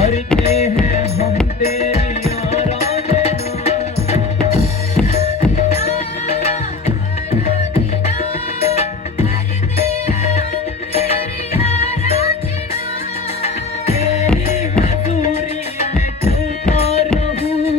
करते हैं हम तेरी आराधना। तेरी हजूरी में चलता रहूं,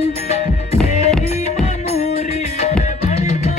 तेरी ममूरी में बढ़ता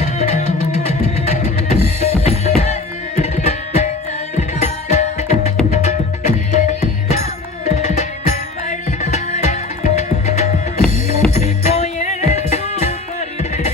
मुझको ये तू कर दे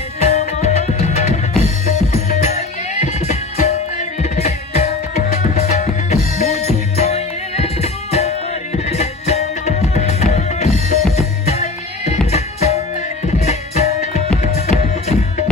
मुझको ये तू कर दे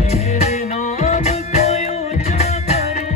तेरे नाम को ऊंचा करूं,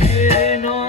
तेरे नाम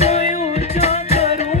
को ऊंचा करूं।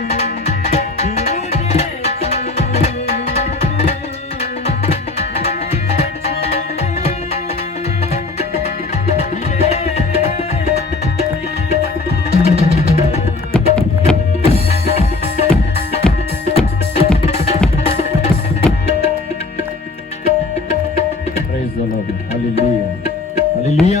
हालेलुया।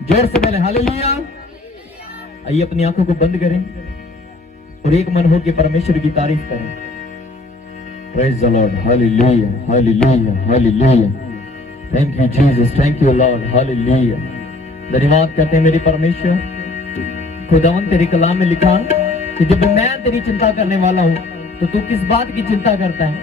जोर से बोले हालेलुया। आइए अपनी आंखों को बंद करें और एक मन होकर परमेश्वर की तारीफ करें। Praise the Lord. Hallelujah hallelujah hallelujah. Thank you Jesus, thank you Lord. Hallelujah. धन्यवाद करते हैं मेरे परमेश्वर। खुदावन तेरे कलाम में लिखा कि जब मैं तेरी चिंता करने वाला हूं तो तू किस बात की चिंता करता है।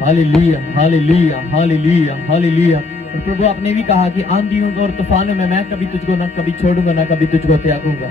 Hallelujah hallelujah hallelujah hallelujah. और प्रभु आपने भी कहा कि आंधियों और तूफानों में मैं कभी तुझको ना कभी छोड़ूंगा ना कभी तुझको त्यागूंगा।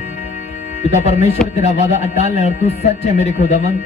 पिता परमेश्वर तेरा वादा अटल है और तू सच है मेरे खुदावन।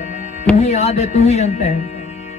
तू ही आद है, तू ही अंत है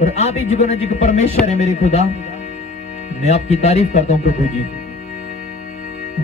और आप ही जिगो जिग परमेश्वर है मेरे खुदा। मैं आपकी तारीफ करता हूँ प्रभु जी।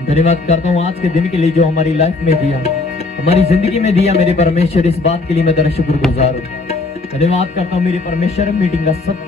धन्यवाद करता हूँ आज के दिन के लिए जो हमारी लाइफ में दिया, हमारी जिंदगी में दिया मेरे परमेश्वर। इस बात के लिए मैं तेरा शुक्रगुजार हूँ। धन्यवाद करता हूँ मेरे परमेश्वर। मीटिंग का सब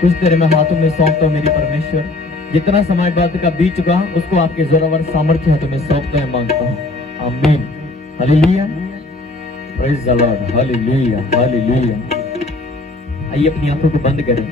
कुछ तेरे मैं हाथों में सौंपता हूँ मेरे परमेश्वर। जितना समय बाद का बीत चुका उसको आपके जोरावर सामर्थ्य हाथों में सौंपता है मांगता हूँ। आमीन। Hallelujah. Praise the Lord. Hallelujah hallelujah. आइए अपनी आंखों को बंद करें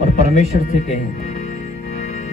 और परमेश्वर से कहें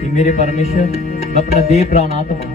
कि मेरे परमेश्वर, मैं अपना देह प्राण आत्मा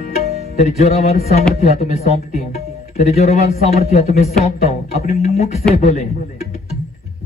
तेरे जोरावर सामर्थ्य हाथों में सौंपती हूँ। तेरे जोरावर सामर्थ्य हाथों में सौंपता हूँ। अपने मुख से बोले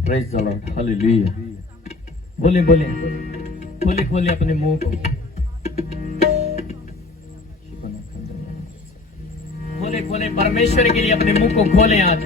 प्रेज द लॉर्ड। हालेलुया। बोले बोले बोले बोले अपने मुंह को खोले खोले परमेश्वर के लिए अपने मुंह को खोले। आज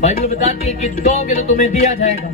बाइबल बताती है कि दोगे तो तुम्हें दिया जाएगा।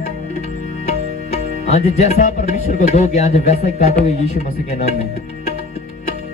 आज जैसा परमेश्वर को दोगे आज वैसा ही काटोगे यीशु मसीह के नाम में।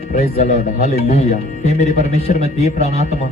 Praise the Lord. हालेलुया। हे मेरे परमेश्वर, मैं देह प्राण आत्मा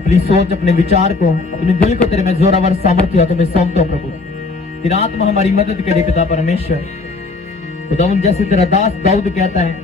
अपनी सोच अपने विचार को अपने दिल को तेरे में जोरावर सामर्थ्य हाथों में सौंपता हूं प्रभु। तेरा आत्मा हमारी मदद करे पिता परमेश्वर। खुदावन जैसे तेरा दास दाऊद कहता है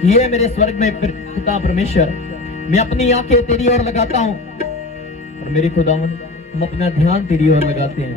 कि ये मेरे स्वर्ग में पिता परमेश्वर मैं अपनी आंखें तेरी ओर लगाता हूं और मेरे खुदावन हम अपना ध्यान तेरी ओर लगाते हैं।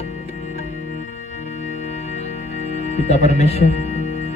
पिता परमेश्वर,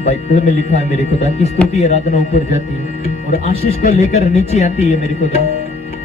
बाइबल में लिखा है मेरे खुदा की स्तुति आराधना ऊपर जाती है और आशीष को लेकर नीचे आती है। मेरे खुदा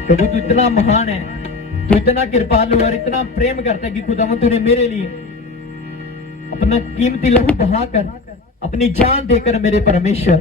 प्रभु तू इतना महान है, तू इतना कृपालु और इतना प्रेम करता है कि खुदावन तूने मेरे लिए अपना कीमती लहू बहाकर, अपनी जान देकर मेरे परमेश्वर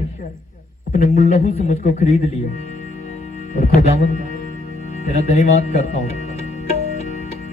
अपने लहू से मुझको खरीद लिया। और खुदावन तेरा धन्यवाद करता हूं।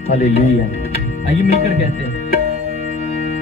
हालेलुया। आइए मिलकर कहते हैं,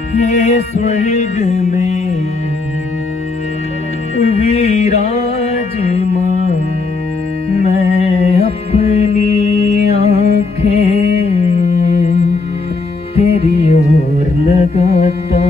हे स्वर्ग में विराजमान, मैं अपनी आंखें तेरी ओर लगाता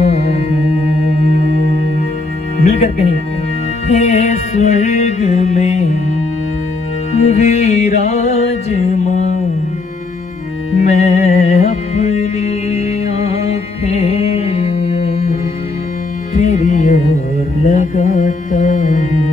हूँ। मिलकर कहें, हे स्वर्ग में विराजमान, मैं अपनी आंखें तेरी ओर लगाता हूँ।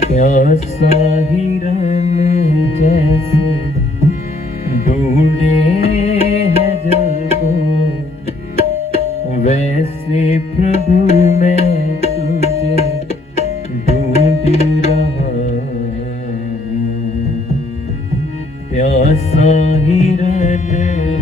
प्यासा हिरन जैसे ढूंढे है जल को, वैसे प्रभु मैं तुझे ढूंढ रहा हूँ। प्यासा हिरन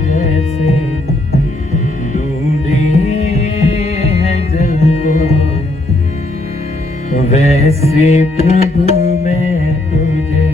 जैसे ढूंढे है जल को, वैसे प्रभु मैं तुझे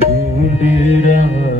ढूंढ रहा हूँ।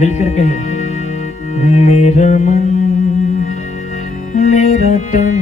मिलकर कहें, मेरा मन मेरा तन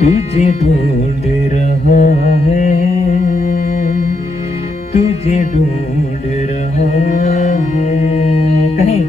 तुझे ढूंढ रहा है, तुझे ढूंढ रहा है। कहें,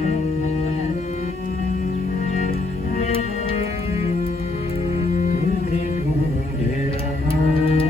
तुझे ढूंढ रहा है,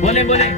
बोले बोले,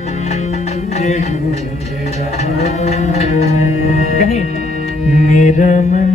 तुझे ढूंढ रहा है। कहें, मेरा मन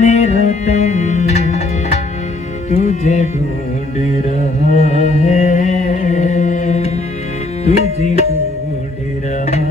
मेरा तन तुझे ढूंढ रहा है, तुझे ढूंढ रहा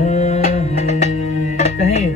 है। कहें,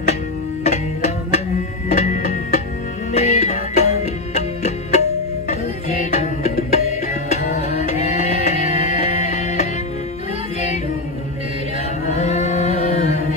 मेरा मन मेरा तन तुझे ढूंढ रहा है, तुझे ढूंढ रहा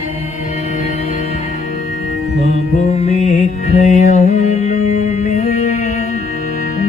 है। ख्वाबों में ख्यालों में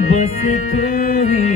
बस तू ही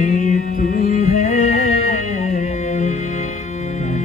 तू है,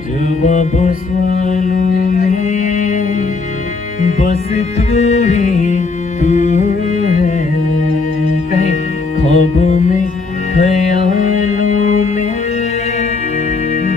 जवाबों सवालों में बस तू ही तू है। कहें, ख्वाबों में ख्यालों में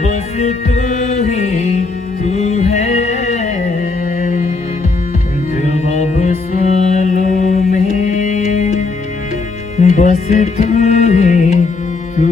बस तू ही तू है, जवाब सवालों में बस तू ही तू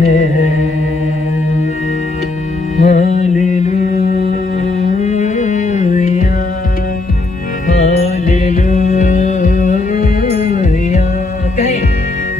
है। Hallelujah, hallelujah. कहें,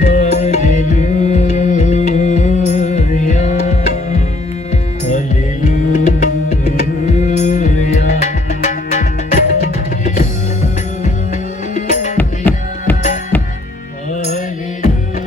हालेलुया, हालेलुया। हालेलुया,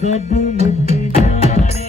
सब मुझ जाने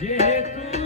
जे तू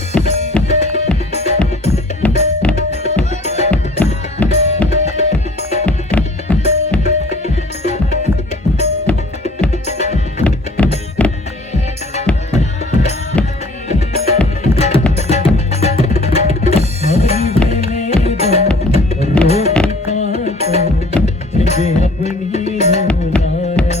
अपनी लाया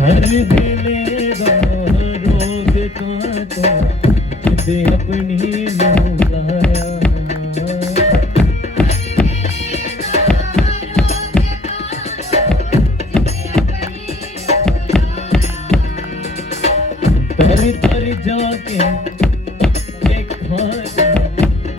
हर दिले दा रोग का तो जिद अपनी लाया तर जाके एक खाया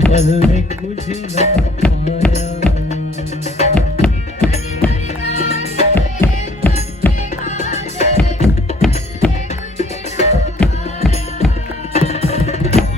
पल में कुछ न पाया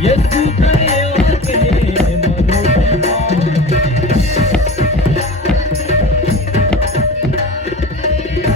ये तू करे आके मरो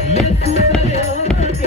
ये तू करे आके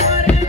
मरो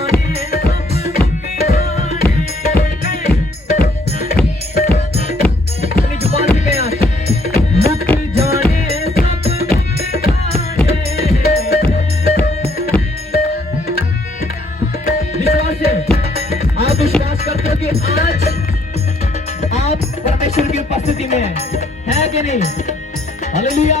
हालेलुया।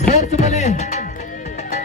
जोर से बोले,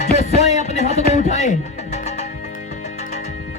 जो सोए अपने हाथों में उठाए।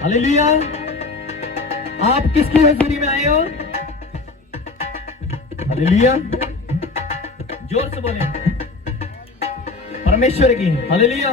हालेलुया। आप किसकी हजूरी में आए हो? हालेलुया। जोर से बोले, परमेश्वर की। हालेलुया।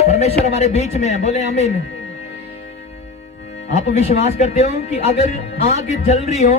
परमेश्वर हमारे बीच में है, बोले आमीन। आप विश्वास करते हो कि अगर आग जल रही हो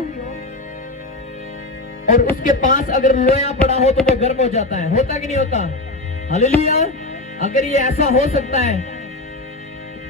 और उसके पास अगर लोया पड़ा हो तो वो गर्म हो जाता है, होता कि नहीं होता? हालेलुया। अगर ये ऐसा हो सकता है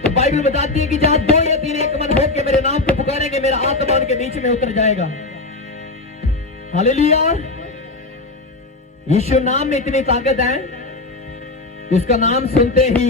तो बाइबल बताती है कि जहां 2 या 3 एक मन होकर मेरे नाम को पुकारेंगे, मेरा आत्मा उनके बीच में उतर जाएगा। हालेलुया। यीशु नाम में इतनी ताकत है, उसका नाम सुनते ही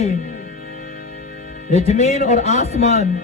ये जमीन और आसमान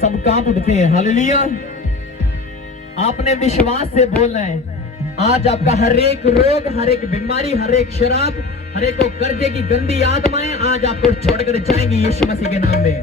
सब कांप उठते हैं। हालेलुया। आपने विश्वास से बोलना है। आज आपका हर एक रोग, हर एक बीमारी, हर एक शराब, हर एक कर्जे की गंदी आत्माएं आज आपको छोड़कर जाएंगी यीशु मसीह के नाम में।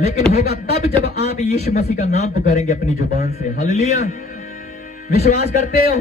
लेकिन होगा तब जब आप यीशु मसीह का नाम पुकारेंगे अपनी जुबान से। हालेलुया। विश्वास करते हो?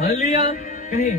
हालेलुया। कहें,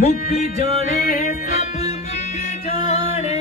मुक जाने सब मुक जाने,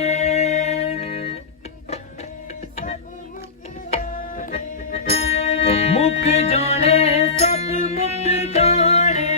मुक जाने सब मुक जाने,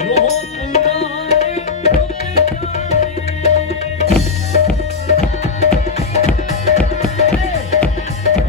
रोह पुराने मुक जाने,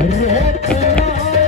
रोह पुराने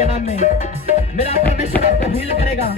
के नाम में मेरा परमेश्वर आपको हील करेगा।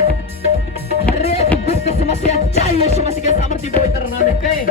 हर एक दुख समस्या चाहिए यीशु मसीह के सामर्थ्य पवित्र नाम में कहे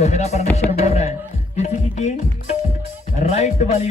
अब मेरा परमेश्वर बोल रहा है किसी की राइट वाली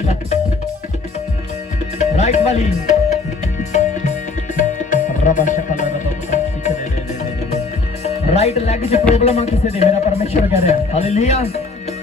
राइट लेग च प्रॉब्लम है किसी दे मेरा परमेश्वर कह रहा है हालेलुया।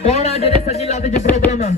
कौन है जेदे सज्जी लाते च प्रॉब्लम है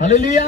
हालेलुया।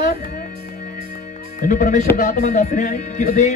इन्हू परमेश्वर दा आत्मा दस रहा है कि ओदे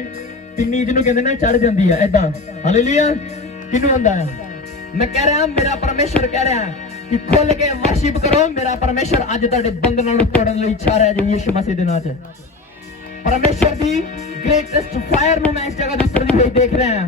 पिन्नी जिन्हों कहते ना चढ़ जाती है ऐदा हालेलुया। किनू आंदा है मैं कह रहा मेरा परमेश्वर कह रहा कि खुल के वर्शिप करो। मेरा परमेश्वर अज तुहाडे बंधनां नूं तोड़न लई इच्छा रहा है यीशु मसीह दे नाम च। परमेश्वर दी ग्रेटेस्ट फायर नूं मैं इस जगह दे उतरदी हुई देख रहा हां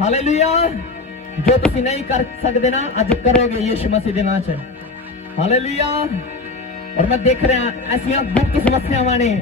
हालेलुया। जो तुसीं नहीं कर सकदे ना अज करोगे यीशु मसीह दे नाम च हालेलुया। और मैं देख रहा ऐसियां गुप्त समस्यावां ने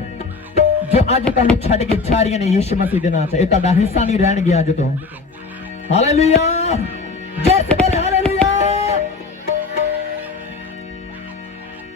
जो अज तुहानूं छड्ड के जा रही ने यीशु मसीह दे नाम च। इह तुहाडा हिस्सा नहीं रहणगे अज तो हालेलुया। हालेलुया।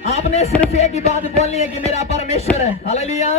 आपने सिर्फ एक ही बात बोलनी है कि मेरा परमेश्वर है हालेलुया।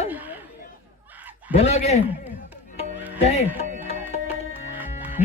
बोलोगे कहीं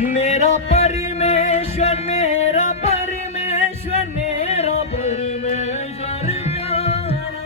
मेरा परमेश्वर मेरा परमेश्वर मेरा परमेश्वर प्यारा।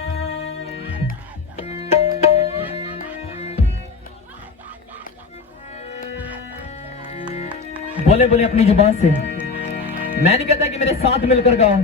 बोले बोले अपनी जुबान से। मैं नहीं कहता कि मेरे साथ मिलकर गाओ।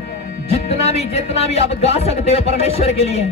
जितना भी आप गा सकते हो परमेश्वर के लिए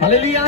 हालेलुया।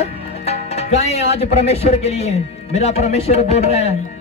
गाएं आज परमेश्वर के लिए। मेरा परमेश्वर बोल रहा है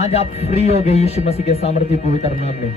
आज आप फ्री हो गए यीशु मसीह के सामर्थ्य पवित्र नाम में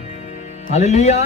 हालेलुया।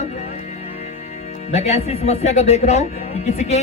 मैं कैसी समस्या को देख रहा हूं कि किसी की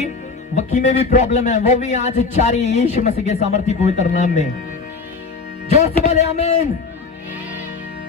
वक्की में भी प्रॉब्लम है वो भी आज चारी यीशु मसीह के सामर्थ्य पवित्र नाम में। जोर से बोले आमीन।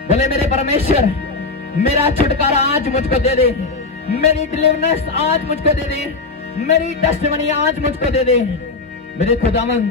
बोले मेरे परमेश्वर मेरा छुटकारा आज मुझको दे दे। मेरी डिलीवरेंस आज मुझको दे दे। मेरी टेस्टिमनी आज मुझको दे दे मेरे खुदावन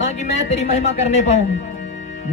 ताकि मैं तेरी महिमा करने पाऊं।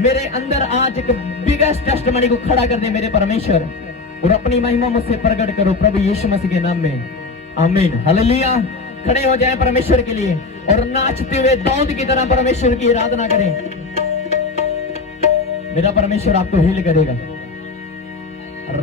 मेरे अंदर आज एक बिगेस्ट टेस्टिमनी को खड़ा कर दे मेरे परमेश्वर और अपनी महिमा मुझसे प्रकट करो प्रभु यीशु मसीह के नाम में, आमीन। हालेलुया। खड़े हो जाएं परमेश्वर के लिए और नाचते हुए दाऊद की तरह परमेश्वर की आराधना करें। मेरा परमेश्वर आपको हील करेगा।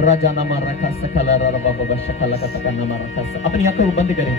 राजा नामा रखा सकला रबा बाबा शकला का तका नामा रखा। अपनी आंखों को बंद करें।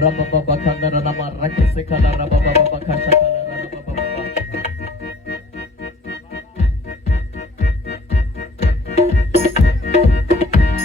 रबा बाबा का नामा रखे सकला रबा बाबा का शकला रबा बाबा।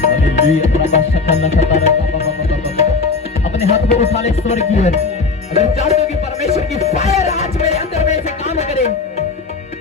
हालेलुया। रबा शकला का रबा बाबा। अपने हाथ को उठा ले स्वर्ग की ओर। अगर चाहते हो कि परमेश्वर की फायर आज मेरे अंदर में से काम करे,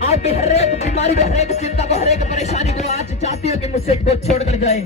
आपकी हर एक बीमारी को, हर एक चिंता को, हर एक परेशानी को आज चाहती हो कि मुझसे को छोड़कर जाए,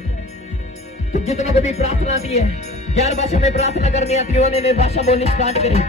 तो जितनों को भी प्रार्थना दी है, 11 भाषा में प्रार्थना करनी आती है, उन्होंने भाषा बोलनी स्टार्ट करी।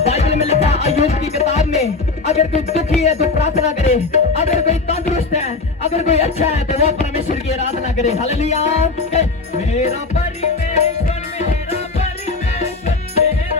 बाइबल में लिखा अय्यूब की किताब में, अगर कोई दुखी है तो प्रार्थना करे, अगर कोई तंदुरुस्त है, अगर कोई अच्छा है तो वो परमेश्वर की आराधना करे। हालेलुया। मेरा परमेश्वर, मेरा परमेश्वर, मेरा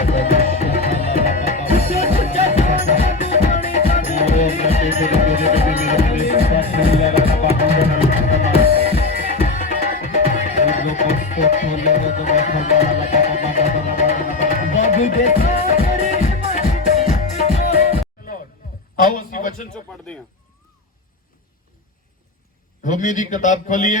रोमियो की किताब खोलिए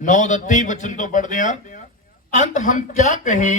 9:30 वचन तो पढ़ते हैं। अंत हम क्या कहें,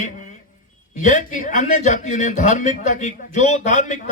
यह कि अन्य जातियों ने धार्मिकता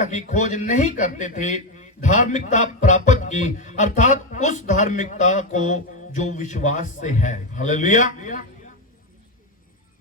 की खोज नहीं करते थे, धार्मिकता प्राप्त की, अर्थात उस धार्मिकता को जो विश्वास से है। हालेलुया।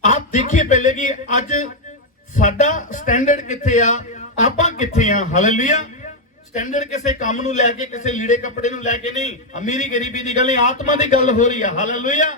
आप देखिए पहले कि आज साडा स्टैंडर्ड किथे आ, आपां किथे आ। हालेलुया। स्टैंडर्ड किसी काम नूं लैके, किसी लीड़े कपड़े नूं लैके नहीं, अमीरी गरीबी की गल नहीं, आत्मा की गल हो रही है। हालेलुया।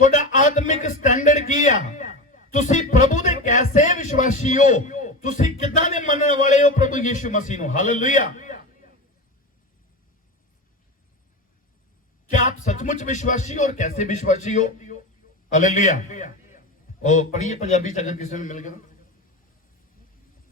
तुहाडा आत्मिक स्टैंडर्ड की आ, तुसी प्रभु दे कैसे विश्वासी हो, तुसी किदां दे मनण वाले हो प्रभु यीशु मसीह नूं। हालेलुया। क्या आप सचमुच विश्वासी हो और कैसे विश्वासी हो? हालेलुया। ओ पढ़िए पंजाबी च अगर किसी ने मिल गया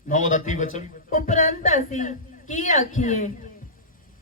9:30 वचन। उपरंत असी की आखिए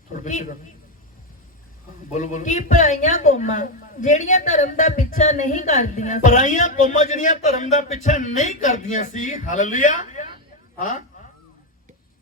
थोड़ा पीछे कर। बोलो बोलो। कि पराइयां कौमां ਜਿਹੜੀਆਂ ਧਰਮ ਦਾ ਪਿੱਛਾ ਨਹੀਂ ਕਰਦੀਆਂ ਪਰਾਈਆਂ ਕੌਮਾਂ ਜਿਹੜੀਆਂ ਧਰਮ ਦਾ ਪਿੱਛਾ ਨਹੀਂ ਕਰਦੀਆਂ ਸੀ। ਹਾਲੇਲੂਇਆ। ਹਾਂ,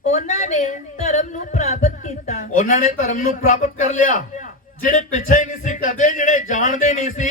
ਉਹਨਾਂ ਨੇ ਧਰਮ ਨੂੰ ਪ੍ਰਾਪਤ ਕੀਤਾ। ਉਹਨਾਂ ਨੇ ਧਰਮ ਨੂੰ ਪ੍ਰਾਪਤ ਕਰ ਲਿਆ। ਜਿਹੜੇ ਪਿੱਛੇ ਹੀ ਨਹੀਂ ਸੀ ਕਰਦੇ, ਜਿਹੜੇ ਜਾਣਦੇ ਨਹੀਂ ਸੀ,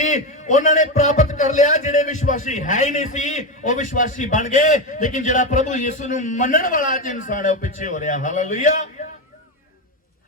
ਉਹਨਾਂ ਨੇ ਪ੍ਰਾਪਤ ਕਰ ਲਿਆ। ਜਿਹੜੇ ਵਿਸ਼ਵਾਸੀ ਹੈ ਹੀ ਨਹੀਂ ਸੀ ਉਹ ਵਿਸ਼ਵਾਸੀ ਬਣ ਗਏ। ਲੇਕਿਨ ਜਿਹੜਾ ਪ੍ਰਭੂ ਯਿਸੂ ਨੂੰ ਮੰਨਣ ਵਾਲਾ ਅੱਜ ਇਨਸਾਨ ਹੈ ਉਹ ਪਿੱਛੇ ਹੋ ਰਿਹਾ। ਹਾਲੇਲੂਇਆ।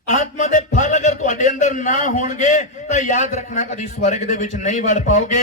आत्मा के फल अगर तुहाडे अंदर ना होणगे तो याद रखना कभी स्वर्ग दे विच नहीं वड़ पाओगे।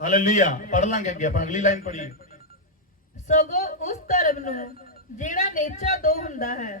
हालेलुया। पढ़ लांगे अगे आपां अगली लाइन पढ़िए। सगों उस धर्म ਨੂੰ ਜਿਹੜਾ ਨੇਚਾ ਤੋਂ ਹੁੰਦਾ ਹੈ,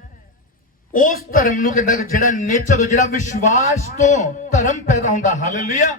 उस धर्म ਨੂੰ ਕਹਿੰਦਾ ਜਿਹੜਾ ਨੇਚਰ ਤੋਂ, ਜਿਹੜਾ विश्वास तो धर्म पैदा ਹੁੰਦਾ। हालेलुया।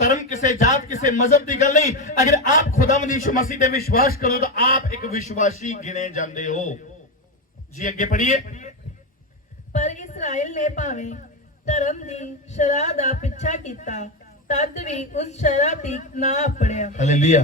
धर्म किसी जात किसी मजहब की गल नहीं। अगर आप खुदावंद यीशु मसीह पे विश्वास करो तो आप एक विश्वासी गिने जाते हो। जी अगे पढ़िए। ਪਰ ਇਸਰਾਇਲ ਨੇ ਭਾਵੇਂ ਧਰਮ ਦੀ ਸ਼ਰ੍ਹਾ ਦਾ ਪਿੱਛਾ ਕੀਤਾ, ਤਦ ਵੀ ਉਸ ਸ਼ਰ੍ਹਾ ਤੇ ਨਾ ਆਪੜਿਆ। ਹਾਲੇਲੂਇਆ।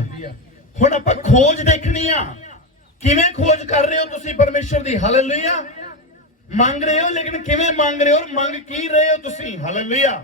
ਹੁਣ ਆਪਾਂ ਖੋਜ ਦੇਖਣੀ ਆ, ਕਿਵੇਂ ਖੋਜ ਕਰ ਰਹੇ ਹੋ ਤੁਸੀਂ ਪਰਮੇਸ਼ਰ ਦੀ। ਹਾਲੇਲੂਇਆ। ਮੰਗ ਰਹੇ ਹੋ, ਲੇਕਿਨ ਕਿਵੇਂ ਮੰਗ ਰਹੇ ਹੋ ਔਰ ਮੰਗ ਕੀ ਰਹੇ ਹੋ ਤੁਸੀਂ। ਹਾਲੇਲੂਇਆ।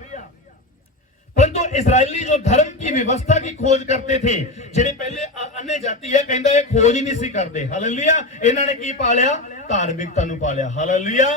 परंतु इजरायली जो धर्म की व्यवस्था की खोज करते थे, जेडे पहले अन्य जाति है, कहंदा ये खोज ही नहीं सी करते। हालेलुया। इन्हां ने की पा लिया? धार्मिकता नूं पा लिया। हालेलुया।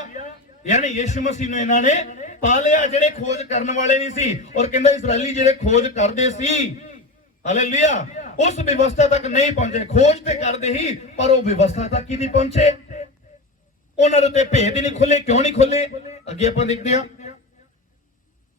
यानी यीशु मसीह नूं इन्हां ने पा लिया, जेडे खोज करने वाले नहीं सी। और कहंदा इजरायली जेडे खोज करदे सी, हालेलुया, उस व्यवस्था तक नहीं पहुंचे। खोज ते करदे ही पर वो व्यवस्था तक ही नहीं पहुंचे। उन्हां दे ते भेद ही नहीं खुले। क्यों नहीं खुले? अगे आपां देखदे हां।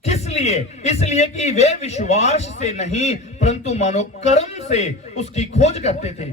किस लिए? इसलिए कि वे विश्वास से नहीं परंतु मानो कर्म से उसकी खोज करते थे।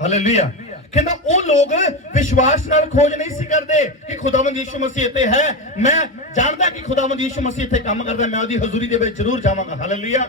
हालेलुया। कहना वो लोग विश्वास नाल खोज नहीं सी करते कि खुदावंद यीशु मसीह इत्थे है, मैं जानदा कि खुदावंद यीशु मसीह इत्थे काम करदा, मैं ओदी हजूरी दे विच जरूर जावांगा। हालेलुया।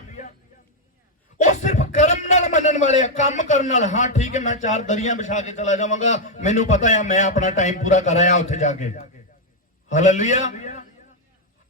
वो सिर्फ कर्म नाल मनन वाले, काम करन नाल। हां ठीक है, मैं 4 दरियां बिछा के चला जावांगा, मैनू पता है मैं अपना टाइम पूरा कर आया उत्थे जाके। हालेलुया।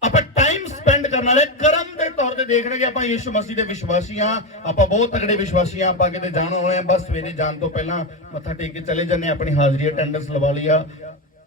ਆਪਾਂ ਟਾਈਮ ਸਪੈਂਡ ਕਰਨ ਵਾਲੇ ਕਰਮ ਦੇ ਤੌਰ ਤੇ ਦੇਖ ਰਹੇ ਕਿ ਆਪਾਂ ਯੀਸ਼ੂ ਮਸੀਹ ਦੇ ਵਿਸ਼ਵਾਸੀ ਆ, ਆਪਾਂ ਬਹੁਤ ਤਗੜੇ ਵਿਸ਼ਵਾਸੀ ਆ, ਆਪਾਂ ਕਿਤੇ ਜਾਣਾ ਹੋਇਆ ਬਸ ਸਵੇਰੇ ਜਾਣ ਤੋਂ ਪਹਿਲਾਂ ਮੱਥਾ ਟੇਕ ਕੇ ਚਲੇ ਜਾਂਦੇ, ਆਪਣੀ ਹਾਜ਼ਰੀ ਅਟੈਂਡੈਂਸ ਲਵਾ ਲਿਆ,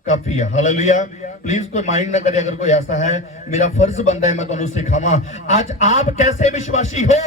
काफी है। हालेलुया। प्लीज कोई माइंड ना करे अगर कोई ऐसा है, मेरा फर्ज बनता है मैं तुहानू सिखावां। आज आप कैसे विश्वासी हो?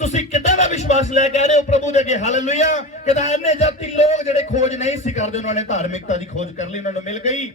ਤੁਸੀਂ ਕਿੱਦਾਂ ਦਾ ਵਿਸ਼ਵਾਸ ਲੈ ਕੇ ਆ ਰਹੇ ਹੋ ਪ੍ਰਭੂ ਦੇ ਅੱਗੇ? ਹਾਲੇਲੂਇਆ। ਕਿਦਾਂ अन्य जाति लोग ਜਿਹੜੇ ਖੋਜ ਨਹੀਂ ਸੀ ਕਰਦੇ, ਉਹਨਾਂ ਨੇ ਧਾਰਮਿਕਤਾ ਦੀ ਖੋਜ ਕਰ ਲਈ, ਉਹਨਾਂ ਨੂੰ ਮਿਲ ਗਈ।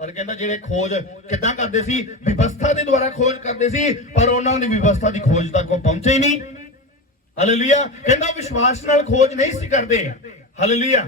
पर कहता जेडे खोज किदां करदे सी, व्यवस्था दे द्वारा खोज करदे सी, पर उन्हां दी व्यवस्था दी खोज तक वो पहुंचे ही नहीं। हालेलुया। कहंदा विश्वास नाल खोज नहीं सी करदे। हालेलुया।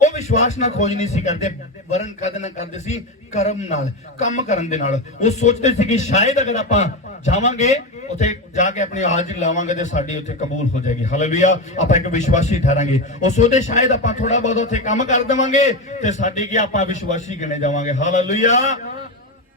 वो विश्वास नाल खोज नहीं सी करदे, वरन कद ना करदे सी कर्म नाल, काम करन दे नाल। वो सोचदे सी कि शायद अगर आपां जावांगे उत्थे जाके अपनी हाजरी लावांगे ते साडी उत्थे कबूल हो जाएगी। हालेलुया। आपां एक विश्वासी ठहरांगे। वो सोचदे शायद आपां थोड़ा बहुत उत्थे काम कर देवांगे ते साडी की आपां विश्वासी गिने जावांगे। हालेलुया।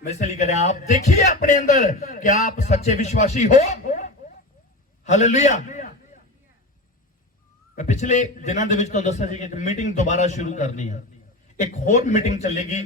मैं इसलिए कह रहा, आप देखिए अपने अंदर क्या आप सच्चे विश्वासी हो। हालेलुया। मैं पिछले दिनों के तो दसा कि एक मीटिंग दोबारा शुरू करनी है, एक होर मीटिंग चलेगी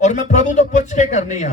और मैं प्रभु तो पूछ के करनी है।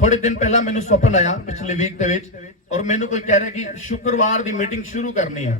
थोड़े दिन पहला मैंने स्वप्न आया पिछले वीक दे विच, और मैंने कोई कह रहा कि शुक्रवार की मीटिंग शुरू करनी है।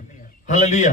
हालेलुया।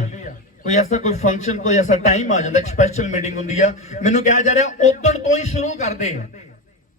कोई ऐसा कोई फंक्शन, कोई ऐसा टाइम आ जाता, एक स्पेशल मीटिंग होंदी है, मैंने कहा जा रहा उदण तो ही शुरू कर दे।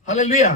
हालेलुया।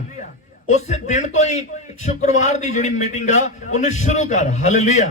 उस दिन तो ही शुक्रवार की जिहड़ी मीटिंग आ उन्हें शुरू कर। हालेलुया।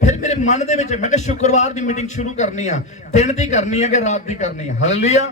फिर मेरे मन दे विच मैं शुक्रवार की मीटिंग शुरू करनी है, दिन की करनी है कि रात की करनी है। हालेलुया।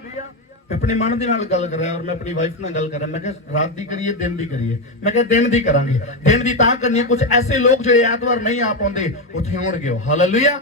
ਆਪਣੇ ਮਨ ਦੇ ਨਾਲ ਗੱਲ ਕਰ ਰਿਹਾ ਔਰ ਮੈਂ ਆਪਣੀ ਵਾਈਫ ਨਾਲ ਗੱਲ ਕਰ ਰਿਹਾ। ਮੈਂ ਕਿਹਾ ਰਾਤ ਦੀ ਕਰੀਏ ਦਿਨ ਦੀ ਕਰੀਏ? ਮੈਂ ਕਿਹਾ ਦਿਨ ਦੀ ਕਰਾਂਗੇ। ਦਿਨ ਦੀ ਤਾਂ ਕਰਨੀ ਹੈ, ਕੁਝ ਐਸੇ ਲੋਕ ਜਿਹੜੇ ਐਤਵਾਰ ਨਹੀਂ ਆ ਪਾਉਂਦੇ ਉੱਥੇ ਆਉਣਗੇ ਉਹ। ਹਾਲੇਲੂਇਆ।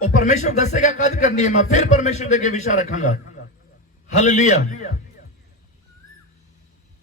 ਉਹ ਪਰਮੇਸ਼ਰ ਦੱਸੇਗਾ ਕਦ ਕਰਨੀ ਹੈ, ਮੈਂ ਫਿਰ ਪਰਮੇਸ਼ਰ ਦੇ ਅੱਗੇ ਵਿਸ਼ਾ ਰੱਖਾਂਗਾ। ਹਾਲੇਲੂਇਆ।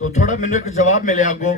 तो थोड़ा मैंने एक जवाब मिले आगो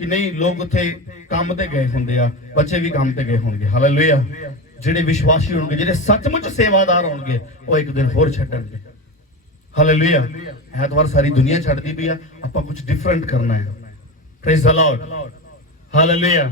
कि नहीं लोग उत्थे काम ते गए होंगे आ, बच्चे भी काम ते गए होंगे। हालेलुया। जेडे विश्वासी होंगे, जेडे सचमुच सेवादार होंगे, वो एक दिन होर छड्डणगे। हालेलुया। ऐतवार सारी दुनिया छड्डदी पई आ, आपां कुछ डिफरेंट करना है। Praise the Lord. हालेलुया।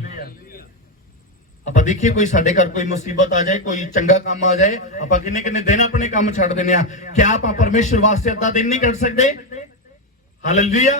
आपां देखिए कोई साडे घर कोई मुसीबत आ जाए, कोई चंगा काम आ जाए, आपां किन्ने किन्ने दिन अपने काम छड्ड दिंदे आ। क्या आपां परमेश्वर वास्ते अद्धा दिन नहीं कढ सकदे? हालेलुया।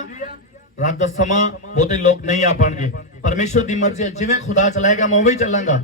रात दा समा बहुते लोग नहीं आ पाएंगे। परमेश्वर दी मर्जी है, जिवें खुदा चलाएगा मैं उवें ही चलांगा।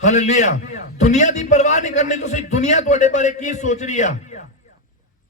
हालेलुया। दुनिया दी परवाह नहीं करनी तुसी, दुनिया तुहाडे बारे की सोच रही है।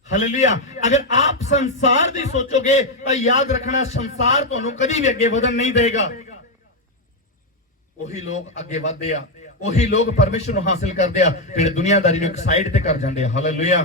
हालेलुया। अगर आप संसार दी सोचोगे तो याद रखना संसार तुहानू कदी भी अगे वधन नहीं देगा। ਉਹੀ ਲੋਕ ਅੱਗੇ ਵਧਦੇ ਆ, ਉਹੀ ਲੋਕ ਪਰਮੇਸ਼ਰ ਨੂੰ ਹਾਸਲ ਕਰਦੇ ਆ ਜਿਹੜੇ ਦੁਨੀਆਦਾਰੀ ਨੂੰ ਇੱਕ ਸਾਈਡ ਤੇ ਕਰ ਜਾਂਦੇ ਆ। ਹਾਲੇਲੂਇਆ।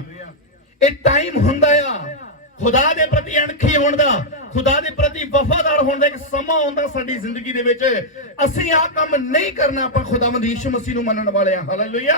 ਇਹ ਟਾਈਮ ਹੁੰਦਾ ਆ खुदा दे प्रति अणखी होने दा, खुदा दे प्रति वफादार होने दा एक समा आउंदा साडी जिंदगी दे विच। असीं आ काम नहीं करना, आपां खुदावंद यीशु मसीह नूं मनण वाले हां। हालेलुया।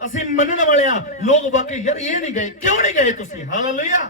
असीं मनण वाले हां। लोग वाकई यार ये नहीं गए, क्यों नहीं गए तुसीं? हालेलुया।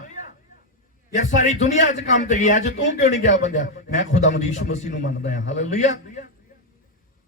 यार सारी दुनिया अज काम ते गई, अज तू क्यों नहीं गया? बंदा मैं खुदावंद यीशु मसीह नूं मनदा हां। हालेलुया।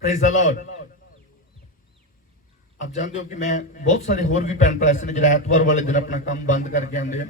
Praise the Lord. आप जानते हो कि मैं बहुत सारे होर भी भैन भरा ने जो ऐतवार वाले दिन अपना काम बंद करके आते हैं।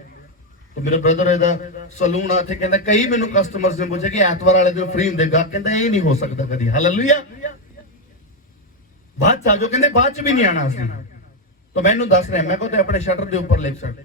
तो मेरा ब्रदर एदा सलून आ थे, कहता कई मैनू कस्टमर्स ने पूछा कि ऐतवार वाले दिन फ्री होंगे? कहता ये नहीं हो सकता कभी। हालेलुया। बाद च आ जाओ, कहते बाद च भी नहीं आना असीं। तो मैं इन्हूं दस रहा, मैं कहते अपने शटर के ऊपर लिख सकते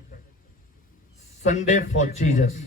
संडे फॉर जीसस।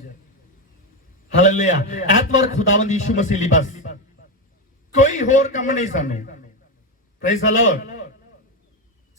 हालेलुया। ऐतवार खुदावंद यीशु मसीह लई बस, कोई होर काम नहीं सानू। Praise the Lord.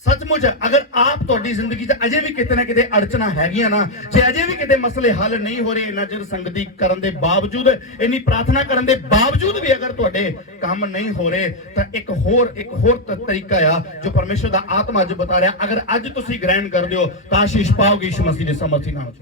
सचमुच अगर आप तुहाडी जिंदगी च अजे भी किते ना किते अड़चना हैगियां ना, जे अजे भी किते मसले हल नहीं हो रहे, इन्ना चिर संगति करन दे बावजूद, इन्नी प्रार्थना करन दे बावजूद भी अगर तुहाडे काम नहीं हो रहे, तो एक होर तरीका आ जो परमेश्वर दा आत्मा अज बता रहा। अगर अज तुसीं ग्रहण करदे हो तो आशीष पाओगे यीशु मसीह दे सामर्थी नाम च।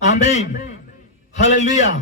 आमीन। हालेलुया।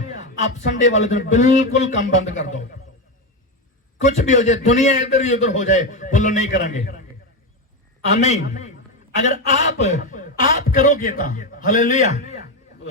आप संडे वाले दिन बिल्कुल काम बंद कर दो। कुछ भी हो जाए, दुनिया इधर ही उधर हो जाए, बोलो नहीं करेंगे। आमीन। अगर आप करोगे तो हालेलुया।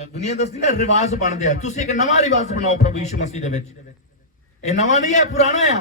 दुनिया दसदी ना रिवाज बनदे आ, तुसीं एक नवा रिवाज बनाओ प्रभु यीशु मसीह दे विच। ये नवा नहीं है, पुराना है।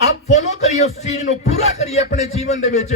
आप फॉलो करिए उस चीज को, पूरा करिए अपने जीवन दे विच,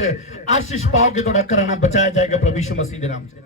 आशीष पाओगे, थोड़ा कराना बचाया जाएगा प्रभु यीशु मसीह दे नाम से।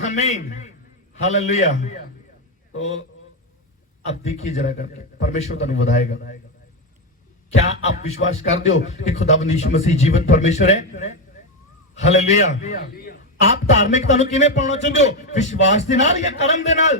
आमीन। हालेलुया। तो अब देखिए जरा करके परमेश्वर तुहानू वधाएगा। क्या आप विश्वास करते हो कि खुदावंद यीशु मसीह जीवित परमेश्वर है? हालेलुया। आप धार्मिकता नूं किवें पाउणा चाहुंदे हो? विश्वास दे नाल या कर्म दे नाल?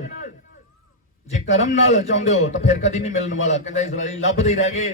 जे कर्म नाल चाहुंदे हो तो फिर कदी नहीं मिलने वाला। कहंदा इजराइल लभदे ही रह गए,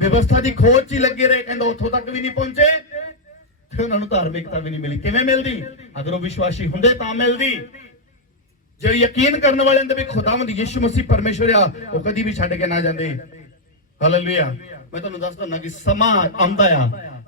व्यवस्था दी खोज च ही लगे रहे, कहंदा उत्थों तक भी नहीं पहुंचे ते उन्हां नूं धार्मिकता भी नहीं मिली। किवें मिलदी? अगर वो विश्वासी हुंदे तां मिलदी। जो यकीन करने वाले भी खुदावंद यीशु मसीह परमेश्वर आ, वो कदी भी छड्ड के ना जांदे। हालेलुया। मैं तुहानू दस दना कि समा आंदा आ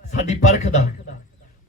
साडी परख दा।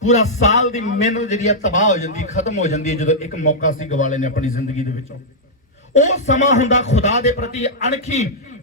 पूरा साल दी मेहनत जिहड़ी आ तबाह हो जांदी, खत्म हो जांदी जदों एक मौका असीं गवा लैने अपनी जिंदगी दे विचों। ਉਹ ਸਮਾਂ ਹੁੰਦਾ ਖੁਦਾ ਦੇ ਪ੍ਰਤੀ ਅਣਖੀ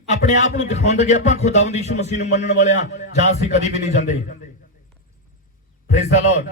ਆਪਣੇ ਆਪ ਨੂੰ ਦਿਖਾਉਂਦੇ ਕਿ ਆਪਾਂ ਖੁਦਾਵੰਦ ਯਿਸੂ ਮਸੀਹ ਨੂੰ ਮੰਨਣ ਵਾਲੇ ਆ ਜਾਂ ਅਸੀਂ ਕਦੀ ਵੀ ਨਹੀਂ ਜਾਂਦੇ। Praise the Lord.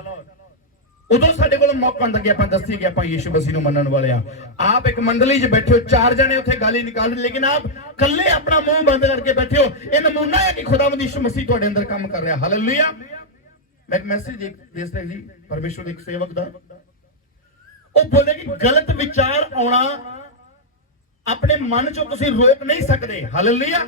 ਉਦੋਂ ਸਾਡੇ ਕੋਲ ਮੌਕਾ ਹੁੰਦਾ ਕਿ ਆਪਾਂ ਦੱਸੀਏ ਕਿ ਆਪਾਂ ਯਿਸੂ ਮਸੀਹ ਨੂੰ ਮੰਨਣ ਵਾਲੇ ਆ। ਆਪ ਇੱਕ ਮੰਡਲੀ 'ਚ ਬੈਠੇ ਹੋ, 4 ਜਣੇ ਉੱਥੇ ਗੱਲ ਹੀ ਨਿਕਾਲ ਰਹੇ, ਲੇਕਿਨ ਆਪ ਇਕੱਲੇ ਆਪਣਾ ਮੂੰਹ ਬੰਦ ਕਰਕੇ ਬੈਠੇ ਹੋ। ਇਹ ਨਮੂਨਾ ਹੈ ਕਿ ਖੁਦਾਵੰਦ ਯਿਸੂ ਮਸੀਹ ਤੁਹਾਡੇ ਅੰਦਰ ਕੰਮ ਕਰ ਰਿਹਾ। ਹਾਲੇਲੂਇਆ। ਮੈਂ ਇੱਕ ਮੈਸੇਜ ਦੇਖ ਰਿਹਾ ਜੀ ਪਰਮੇਸ਼ਵਰ ਦੇ ਇੱਕ ਸੇਵਕ ਦਾ, ਉਹ ਬੋਲੇ ਕਿ ਗਲਤ ਵਿਚਾਰ ਆਉਣਾ अपने मन चो तुसी रोक नहीं सकते। हालेलुया।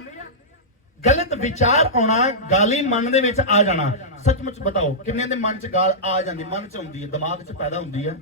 गलत विचार आना, गाली मन दे विच आ जाना। सचमुच बताओ किन्ने दे मन च गाल आ जांदी? मन च हुंदी है, दिमाग च पैदा हुंदी है।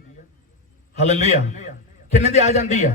हालेलुया। किन्ने दे आ जांदी है?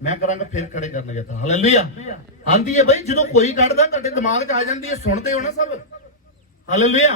मैं करांगा फिर खड़े कर लगा था। हालेलुया। आंदी है भाई, जदों कोई कढ़दा तुहाडे दिमाग च आ जांदी है, सुनते हो ना सब। हालेलुया।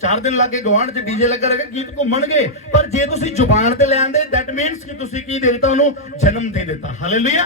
4 दिन लाके गवांड च डीजे लगा रहेगा, गीत घूमणगे, पर जे तुसी जुबान ते लैंदे दैट मीन्स कि तुसी की दे दित्ता, उहनूं जन्म दे दित्ता। हालेलुया।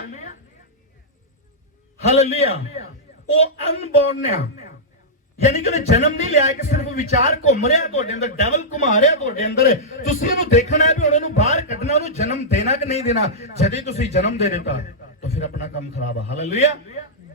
हालेलुया। ओ अनबॉर्न है, ਯਾਨੀ ਕਿ ਉਹਨੇ ਜਨਮ ਨਹੀਂ ਲਿਆ ਕਿ ਸਿਰਫ ਵਿਚਾਰ ਘੁੰਮ ਰਿਹਾ ਤੁਹਾਡੇ ਅੰਦਰ, ਡੈਵਲ ਘੁਮਾ ਰਿਹਾ ਤੁਹਾਡੇ ਅੰਦਰ। ਤੁਸੀਂ ਉਹਨੂੰ ਦੇਖਣਾ ਹੈ ਵੀ ਹੁਣ ਉਹਨੂੰ ਬਾਹਰ ਕੱਢਣਾ, ਉਹਨੂੰ ਜਨਮ ਦੇਣਾ ਕਿ ਨਹੀਂ ਦੇਣਾ। ਜਦ ਤੁਸੀਂ ਜਨਮ ਦੇ ਦਿੱਤਾ ਤਾਂ ਫਿਰ ਆਪਣਾ ਕੰਮ ਖਰਾਬ ਆ। ਹਾਲੇਲੂਇਆ।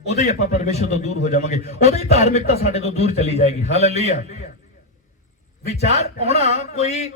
ਉਦੋਂ ਹੀ ਆਪਾਂ ਪਰਮੇਸ਼ਰ ਤੋਂ ਦੂਰ ਹੋ ਜਾਵਾਂਗੇ, ਉਦੋਂ ਹੀ ਧਾਰਮਿਕਤਾ ਸਾਡੇ ਤੋਂ ਦੂਰ ਚਲੀ ਜਾਏਗੀ। ਹਾਲੇਲੂਇਆ। ਵਿਚਾਰ ਆਉਣਾ ਕੋਈ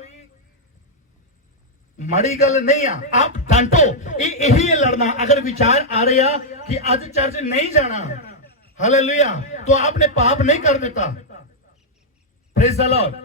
माड़ी गल नहीं है, आप डांटो। यही है लड़ना। अगर विचार आ रहा कि आज चर्च नहीं जाना, हालेलुया, तो आपने पाप नहीं कर देता। Praise the Lord.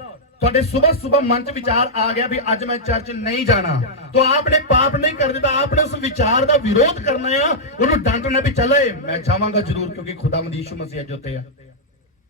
तो सुबह सुबह मन च विचार आ गया भी आज मैं चर्च नहीं जाना, तो आपने पाप नहीं कर देता। आपने उस विचार का विरोध करना है, उन्हें डांटना भी चले मैं जावांगा जरूर क्योंकि खुदावंद यीशु मसीह जोते है।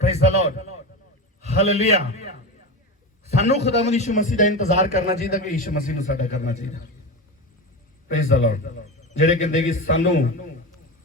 Praise the Lord. हालेलुया। सानू खुदावंद यीशु मसीह का इंतजार करना चाहिए कि यीशु मसीह नूं साडा करना चाहिए। Praise the Lord. जेड़े कहंदे कि सानू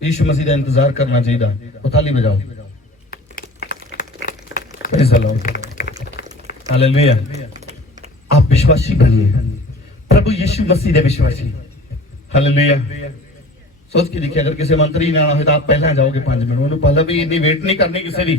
यीशु मसीह का इंतजार करना चाहिए, वो ताली बजाओ। Praise the Lord. हालेलुया। आप विश्वासी बनिए, प्रभु यीशु मसीह के विश्वासी। हालेलुया। सोच के देखिए, अगर किसी मंत्री ने आना हो तो आप पहले जाओगे 5 मिनट, उन्होंने पहले भी इतनी वेट नहीं करनी किसी की।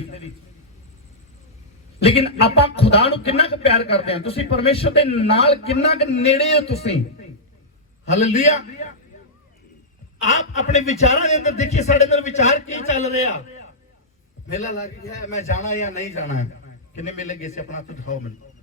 लेकिन आप खुदा नूं किन्ना क प्यार करते हैं, तुसी परमेश्वर दे नाल किन्ना क नेड़े हो तुसी। हालेलुया। आप अपने विचारों के अंदर देखिए, साडे अंदर विचार की चल रहा। मेला लग गया है, मैं जाना या नहीं जाना है। किन्ने मेले गए से अपना हाथ दिखाओ मैनूं।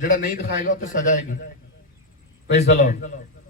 जेड़ा नहीं दिखाएगा तो सजा आएगी। Praise the Lord.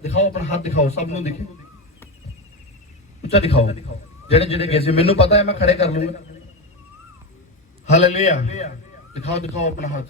दिखाओ अपना हाथ, दिखाओ, सब नूं दिखे, ऊंचा दिखाओ। जेड़े जेड़े गए से मैनूं पता है, मैं खड़े कर लूंगा। हालेलुया। दिखाओ दिखाओ अपना हाथ।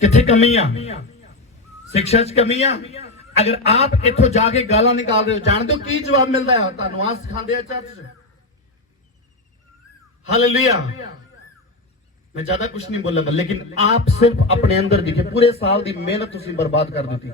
किथे कमियां, शिक्षा च कमियां। अगर आप इथों जाके गालां निकाल रहे हो, जानते हो की जवाब मिलता है? तुहानूं आ सिखांदे आ चर्च च। हालेलुया। मैं ज्यादा कुछ नहीं बोलूंगा, लेकिन आप सिर्फ अपने अंदर दिखे। पूरे साल की मेहनत तुसीं बर्बाद कर दी,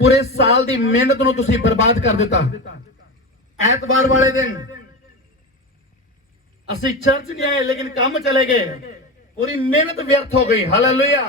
पूरे साल की मेहनत नूं तुसीं बर्बाद कर दिता। ऐतवार वाले दिन असी चर्च नहीं आए, लेकिन काम चले गए, पूरी मेहनत व्यर्थ हो गई। हालेलुया।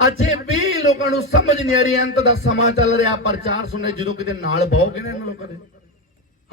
अजे भी लोगों को समझ नहीं आ रही, अंत दा समा चल रहा, प्रचार सुनने जो किते नाल बहुगे ने लोगों दे।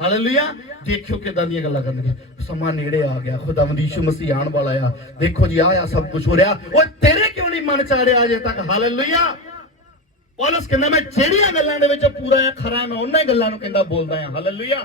हालेलुया। देखियो किदां दी गल्लां करनगे, समा नेड़े आ गया, खुदावंद यीशु मसीह आने वाला है, देखो जी आया सब कुछ हो रहा। वो तेरे क्यों नहीं मन च रहा अजे तक? हालेलुया। पौलुस कहंदा मैं जेड़ियां गल्लां दे विच पूरा है खरा है, मैं उन्हां ही गल्लां नूं कहंदा बोलदा हां। हालेलुया।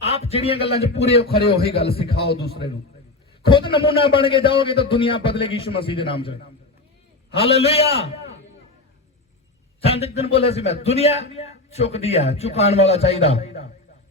आप जिहड़ियां गल्लां च पूरे हो खरे वही गल सिखाओ दूसरे नूं। खुद नमूना बन के जाओगे तो दुनिया बदलेगी यीशु मसीह के नाम से। हालेलुया। चंद एक दिन बोला सी मैं, दुनिया चुकदी है, चुकाण वाला चाहिए।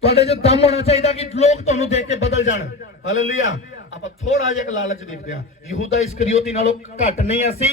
तुहाडे च दम होना चाहिए कि लोग तुहानूं देख के बदल जाण। हालेलुया। आपां थोड़ा जिहा लालच देखदे हां, यहूदा इस्करियोती नालों घट नहीं असी।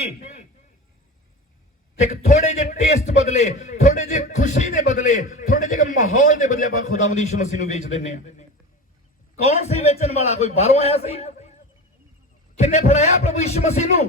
एक थोड़े जे टेस्ट बदले, थोड़े जे खुशी दे बदले, थोड़े जे माहौल दे बदले आप खुदावंद यीशु मसीह नूं बेच दिंदे हां। कौन सी बेचण वाला? कोई बाहरों आया सी? किन्ने फड़ाया प्रभु यीशु मसीह नूं?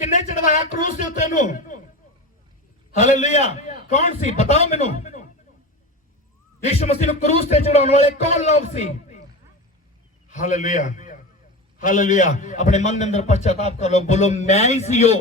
किन्ने चढ़वाया क्रूस दे उत्ते नूं? हालेलुया। कौन सी? बताओ मैनूं। यीशु मसीह नूं क्रूस ते चढ़ाउण वाले कौन लोग सी? हालेलुया। हालेलुया। अपने मन के अंदर पश्चाताप कर लो, बोलो मैं ही सी हो,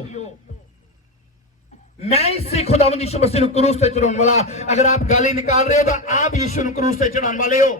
मैं ही सी खुदावंद यीशु मसीह नूं क्रूस ते चढ़ाउण वाला। अगर आप गाली निकाल रहे हो तो आप यीशु नूं क्रूस ते चढ़ाउण वाले हो।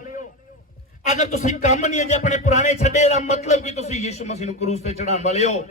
अगर तुसीं काम नहीं है जे अपने पुराने छड्डे दा मतलब कि तुसीं यीशु मसीह नूं क्रूस ते चढ़ाउण वाले हो।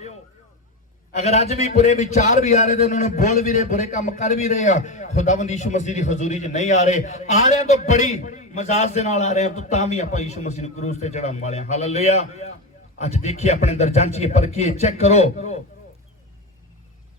अगर अज भी बुरे विचार भी आ रहे थे, उन्होंने बोल भी रहे, बुरे काम कर भी रहे हैं, खुदावंद यीशु मसीह की हजूरी च नहीं आ रहे हैं तो बड़ी मजाक दे नाल आ रहे हैं, तो तां भी आपां यीशु मसीह नूं क्रूस ते चढ़ाउण वाले। हालेलुया। अज देखिए, अपने अंदर जांचिए, परखिए, चेक करो।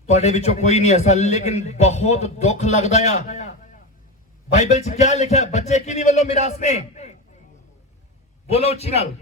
तुहाडे विचों कोई नहीं ऐसा, लेकिन बहुत दुख लगदा है। बाइबल च क्या लिखा? बच्चे किहदी वल्लों मिरास ने? बोलो उच्ची नाल।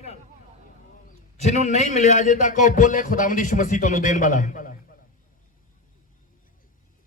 जिन्हों नहीं मिले अजे तक, वो बोले खुदावंद यीशु मसीह तुहानूं देण वाला।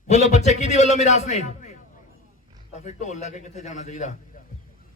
बोलो बच्चे किहदी वल्लों मिरास ने? तां फिर ढोल लैके कित्थे जाना चाहिए?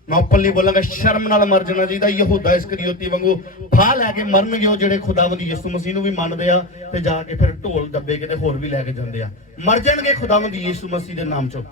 मैं उपरली बोलांगा, शर्म नाल मर जाना चाहिए। यहूदा इस्करियोती वांगू फा लैके मरनगे वो जिहड़े खुदावंद यीशु मसीह नूं भी मनदे आ ते जाके फिर ढोल डब्बे किते होर भी लैके जांदे आ। मर जाणगे खुदावंद यीशु मसीह दे नाम चों।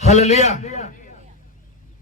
हालेलुया।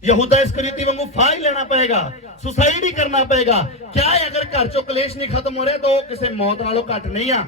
यहूदा इस्करियोती वांगू फा ही लेना पएगा, सुसाइड ही करना पएगा। क्या है? अगर घर चों कलेश नहीं खत्म हो रहा तो किसी मौत नालों घट नहीं आ।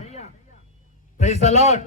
Praise the Lord.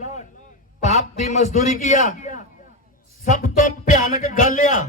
पाप दी मजदूरी की आ, सब तो भयानक गल आ।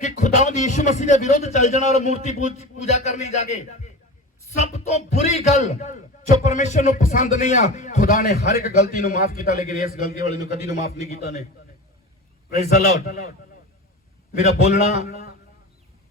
ਕਿ ਖੁਦਾਵੰਦ ਯਿਸੂ ਮਸੀਹ ਦੇ ਵਿਰੁੱਧ ਚੱਲ ਜਾਣਾ ਔਰ ਮੂਰਤੀ ਪੂਜਾ ਕਰਨੀ ਜਾ ਕੇ। ਸਭ ਤੋਂ ਬੁਰੀ ਗੱਲ ਜੋ ਪਰਮੇਸ਼ਰ ਨੂੰ ਪਸੰਦ ਨਹੀਂ ਆ, ਖੁਦਾ ਨੇ ਹਰ ਇੱਕ ਗਲਤੀ ਨੂੰ ਮਾਫ ਕੀਤਾ, ਲੇਕਿਨ ਇਸ ਗਲਤੀ ਵਾਲੇ ਨੂੰ ਕਦੀ ਨੂੰ ਮਾਫ ਨਹੀਂ ਕੀਤਾ ਨੇ। Praise the Lord. ਮੇਰਾ ਬੋਲਣਾ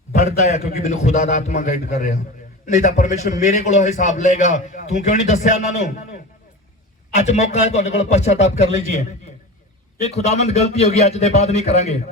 बढ़ता है क्योंकि मैंने खुदा दा आत्मा गाइड कर रहा, नहीं तो परमेश्वर मेरे को हिसाब लेगा, तू क्यों नहीं दसिया उन्होंने। अज मौका है तुहाडे कोल पश्चाताप कर लीजिए। ये खुदावंद गलती होगी, अज दे बाद नहीं करांगे।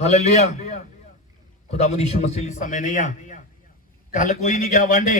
हालेलुया। खुदावंद यीशु मसीह लई समय नहीं आ। कल कोई नहीं गया वांडे,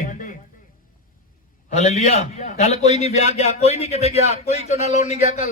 हालेलुया। कल कोई नहीं ब्याह गया, कोई नहीं किते गया, कोई चुना लाउण नहीं गया कल,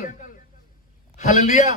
हालेलुया।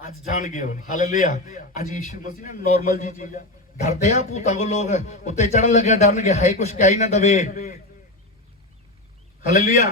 आज जान गए हो, हालेलुया। आज यीशु मसीह ने नॉर्मल जी चीज है। डरते हैं भूतां को लोग, उत्ते चढ़न लगे डरनगे, हाय कुछ कह ही ना दवे, हालेलुया।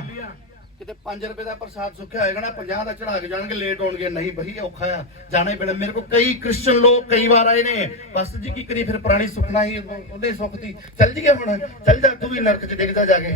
किते 5 रुपए का प्रसाद सुखा होगा ना 50 का चढ़ा के जाएंगे, लेट होंगे, नहीं भाई औखा है, जाना ही पैना। मेरे को कई क्रिश्चियन लोग कई बार आए ने, बस जी की करी फिर पुरानी सुखना ही उन्हें सुख थी, चल जी हुण चल जा तू भी नरक च डिग जा जाके,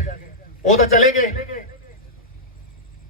वो तो चले गए,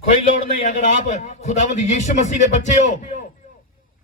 कोई लोड़ नहीं। अगर आप खुदावंद यीशु मसीह के बच्चे हो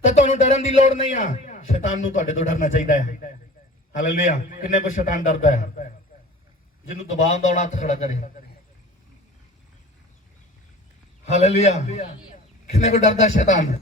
तो ਤੁਹਾਨੂੰ ਡਰਨ ਦੀ ਲੋੜ ਨਹੀਂ ਆ। ਸ਼ੈਤਾਨ ਨੂੰ ਤੁਹਾਡੇ ਤੋਂ ਡਰਨਾ ਚਾਹੀਦਾ ਹੈ, ਹਾਲੇਲੂਇਆ। ਕਿੰਨੇ ਕੋ ਸ਼ੈਤਾਨ ਡਰਦਾ ਹੈ, ਜਿਹਨੂੰ ਦਬਾਅ ਦਾ ਹੱਥ ਖੜਾ ਕਰੇ, ਹਾਲੇਲੂਇਆ। ਕਿੰਨੇ ਕੋ ਡਰਦਾ ਸ਼ੈਤਾਨ,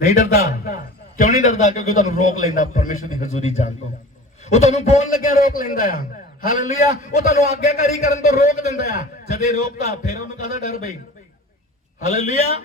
ਨਹੀਂ ਡਰਦਾ। ਕਿਉਂ ਨਹੀਂ ਡਰਦਾ? ਕਿਉਂਕਿ ਤੁਹਾਨੂੰ ਰੋਕ ਲੈਂਦਾ ਪਰਮੇਸ਼ਰ ਦੀ ਹਜ਼ੂਰੀ ਜਾਣ ਤੋਂ। ਉਹ ਤੁਹਾਨੂੰ ਬੋਲਣ ਲੱਗਿਆ ਰੋਕ ਲੈਂਦਾ ਆ, ਹਾਲੇਲੂਇਆ। ਉਹ ਤੁਹਾਨੂੰ ਆਗਿਆਕਾਰੀ ਕਰਨ ਤੋਂ ਰੋਕ ਦਿੰਦਾ ਆ। ਜਦੇ ਰੋਕਦਾ ਫਿਰ ਉਹਨੂੰ ਕਾਹਦਾ ਡਰ ਬਈ, ਹਾਲੇਲੂਇਆ।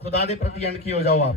खुदा दे प्रति अणखी हो जाओ आप।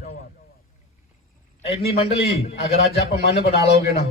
इतनी मंडली अगर आज आप मन बना लोगे ना,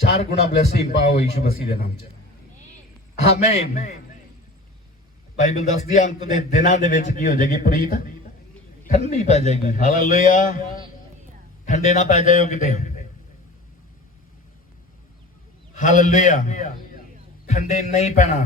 4 गुना ब्लेसिंग पाओ यीशु मसीह के नाम से, आमीन। बाइबल दसदी है अंत दे दिनां दे विच की हो जाएगी, प्रीत ठंडी पै जाएगी, हालेलुया। ठंडे ना पै जाओ किते, हालेलुया। ठंडे नहीं पैना।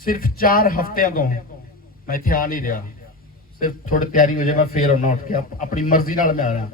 सिर्फ 4 हफ्ते तो मैं इत्थे आ नहीं रहा, सिर्फ थोड़ी तैयारी हो जाए मैं फिर आना उठ के अपनी मर्जी नाल मैं आ रहा।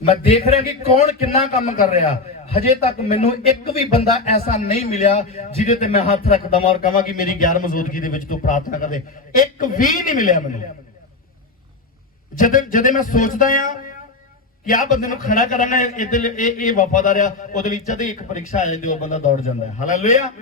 मैं देख रहा कि कौन कितना काम कर रहा। हजे तक मैनू एक भी बंदा ऐसा नहीं मिला जिहदे ते मैं हाथ रख दवां और कहां कि मेरी गैर मौजूदगी दे विच तू प्रार्थना कर दे। एक भी नहीं मिलिया मैनू। जदे मैं सोचदा आ कि आ बंदे नू खड़ा करांगा, ये वफादार आ, ओदे लई जदे एक परीक्षा आ जांदी ओ बंदा दौड़ जांदा है, हालेलुया।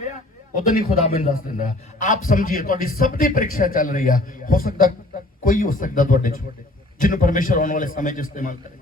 उधर नहीं खुदा मैनू दस दिंदा। आप समझिए तुहाडी सब दी परीक्षा चल रही है। हो सकदा कोई हो सकदा तुहाडे च जिन्हों परमेश्वर आने वाले समय च इस्तेमाल करे,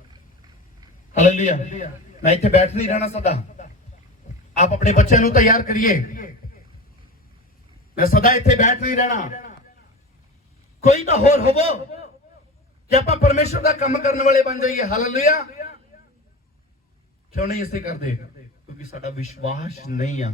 हालेलुया। मैं इत्थे बैठ नहीं रहना सदा। आप अपने बच्चों को तैयार करिए। मैं सदा इत्थे बैठ नहीं रहना। कोई तो होर होवो कि आप परमेश्वर का काम करने वाले बन जाइए, हालेलुया। क्यों नहीं इसे करते? क्योंकि साडा विश्वास नहीं है,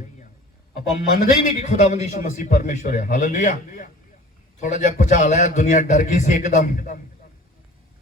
आप मनते ही नहीं कि खुदावंद यीशु मसीह परमेश्वर है, हालेलुया। थोड़ा जिहा भुचाल आया, दुनिया डर गई सी एकदम,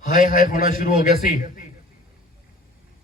हाय हाय होना शुरू हो गया सी।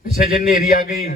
पिछे जे नेरी आ गई,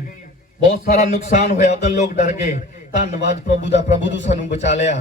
बहुत सारा नुकसान होया, उदन लोग डर गए। धन्नवाद प्रभु दा, प्रभु तू सानू बचा लिया,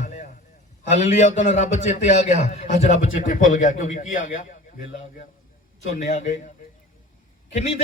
हालेलुया। उदन रब चेते आ गया, अज रब चेते भुल गया। क्योंकि की आ गया, वेला आ गया, झोने आ गए। कितनी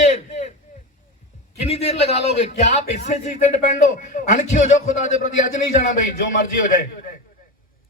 देर लगा लोगे? क्या आप इसे चीज पे डिपेंड हो? अणखी हो जाओ खुदा के प्रति। अज नहीं जाना भाई, जो मर्जी हो जाए।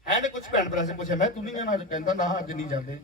है ने कुछ भैन भरा से पूछे, मैं तू नहीं जाना? अज कहता ना, अज नहीं जाते,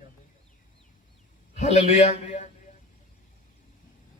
हालेलुया।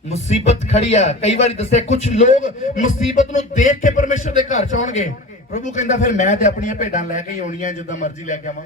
मुसीबत खड़ी है। कई बार दसे कुछ लोग मुसीबत नूं देख के परमेश्वर दे घर च आउणगे। प्रभु कहंदा फिर मैं ते अपनी भेडां लैके ही आउणियां, जिद्दां मर्जी लैके आवां,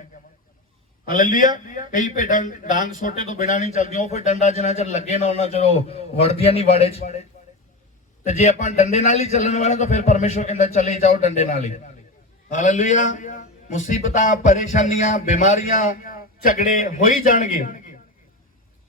हालेलुया। कई भेडां डांग सोटे तो बिना नहीं चलदियां, फिर डंडा जिन्ना चਿਰ ਲੱਗੇ ना उन्ना चलो वड़दियां नहीं वाड़े च। ते जे आपां डंडे नाल ही चलण वाले तो फिर परमेश्वर कहंदा चले जाओ डंडे नाल ही, हालेलुया। मुसीबतां, परेशानियां, बीमारियां, झगड़े हो ही जाणगे,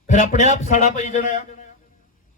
फिर अपने आप साड़ा पई जाना।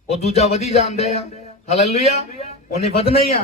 ਉਹ ਦੂਜਾ ਵਧੀ ਜਾਂਦੇ ਆ, ਹਾਲੇਲੂਇਆ। ਉਹਨੇ ਵਧਣਾ ਹੀ ਆ।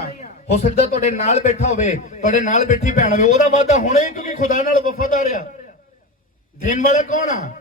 ਹੋ ਸਕਦਾ ਤੁਹਾਡੇ ਨਾਲ ਬੈਠਾ ਹੋਵੇ, ਤੁਹਾਡੇ ਨਾਲ ਬੈਠੀ ਭੈਣ ਹੋਵੇ, ਉਹਦਾ ਵਾਅਦਾ ਹੋਣਾ ਹੀ, ਕਿਉਂਕਿ ਖੁਦਾ ਨਾਲ ਵਫਾਦਾਰ ਆ। ਦੇਣ ਵਾਲਾ ਕੌਣ ਆ?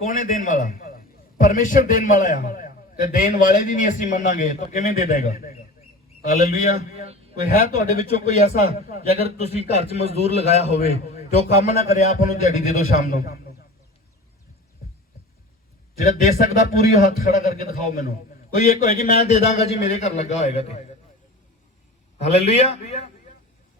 ਕੌਣ ਹੈ ਦੇਣ ਵਾਲਾ? ਪਰਮੇਸ਼ਰ ਦੇਣ ਵਾਲਾ ਆ। ਤੇ ਦੇਣ ਵਾਲੇ ਦੀ ਨਹੀਂ ਅਸੀਂ ਮੰਨਾਂਗੇ ਤਾਂ ਕਿਵੇਂ ਦੇ ਦੇਗਾ, ਹਾਲੇਲੂਇਆ। ਕੋਈ ਹੈ ਤੁਹਾਡੇ ਵਿੱਚੋਂ ਕੋਈ ਐਸਾ, ਜੇ ਅਗਰ ਤੁਸੀਂ ਘਰ 'ਚ ਮਜ਼ਦੂਰ ਲਗਾਇਆ ਹੋਵੇ ਤੇ ਉਹ ਕੰਮ ਨਾ ਕਰੇ, ਆਪ ਉਹਨੂੰ ਦਿਹਾੜੀ ਦੇ ਦਿਓ ਸ਼ਾਮ ਨੂੰ? ਜਿਹੜਾ ਦੇ ਸਕਦਾ ਪੂਰੀ ਹੱਥ ਖੜਾ ਕਰਕੇ ਦਿਖਾਓ ਮੈਨੂੰ। ਕੋਈ ਇੱਕ ਹੋਏ ਕਿ ਮੈਂ ਦੇ ਦਾਂਗਾ ਜੀ, ਮੇਰੇ ਘਰ ਲੱਗਾ ਹੋਏਗਾ ਤੇ, ਹਾਲੇਲੂਇਆ।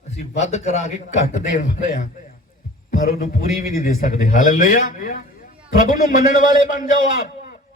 ਅਸੀਂ ਵੱਧ ਕਰਾ ਕੇ ਘੱਟ ਦੇਣ ਵਾਲੇ ਆ, ਪਰ ਉਹਨੂੰ ਪੂਰੀ ਵੀ ਨਹੀਂ ਦੇ ਸਕਦੇ, ਹਾਲੇਲੂਇਆ। प्रभु ਨੂੰ ਮੰਨਣ ਵਾਲੇ ਬਣ ਜਾਓ, आप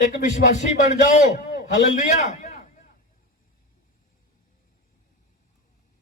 एक विश्वासी बन जाओ। हालेलुया।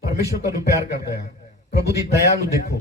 परमेश्वर ਤੁਹਾਨੂੰ प्यार करता है। प्रभु की दया ਨੂੰ देखो।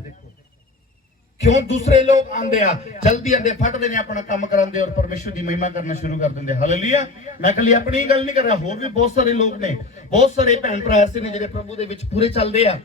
क्यों दूसरे लोग आंदे आ जल्दी आंदे फटते ने अपना काम करांदे और परमेश्वर की महिमा करना शुरू कर देंगे। हालेलुया। मैं कल अपनी गल नहीं कर रहा, होर भी बहुत सारे लोग ने, बहुत सारे भैन भरा ऐसे ने जिहड़े प्रभु दे विच पूरे चलदे आ,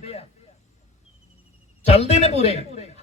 चलदे ने पूरे।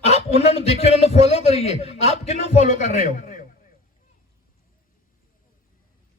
आप उन्हां नूं देखिए, उन्हां नूं फॉलो करिए। आप किन्नू फॉलो कर रहे हो?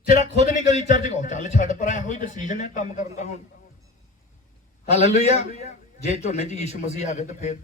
जिहड़ा खुद नहीं करी चर्च को चल छड्ड पर आया होई ते सीजन है काम करन दा हुण। हालेलुया। जे झोने च यीशु मसीह आ गए तो फिर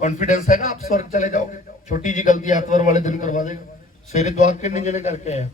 कॉन्फिडेंस है ना, आप स्वर्ग चले जाओगे। छोटी जी गलती एतवार वाले दिन करवा देगा। सवेरे दुआ कितने जने करके आया,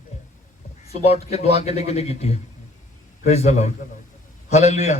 सुबह उठ के दुआ कितने कितने की है। Praise the Lord. हालेलुया।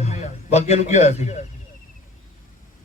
बाकी नु क्या होया?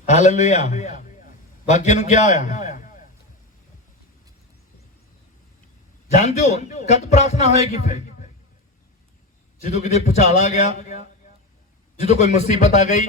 हालेलुया। बाकी नु क्या होया? जानते हो कद प्रार्थना होएगी? फिर जो कितने भुचाल आ गया, जो कोई मुसीबत आ गई,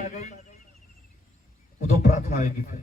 उदो प्रार्थना होएगी। फिर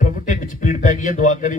प्रभु ढिड च पीड़ पै गई है, दुआ करी।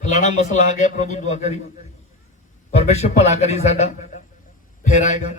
फलाना मसला आ गया, प्रभु दुआ करी, परमेश्वर भला करी साडा, फिर आएगा।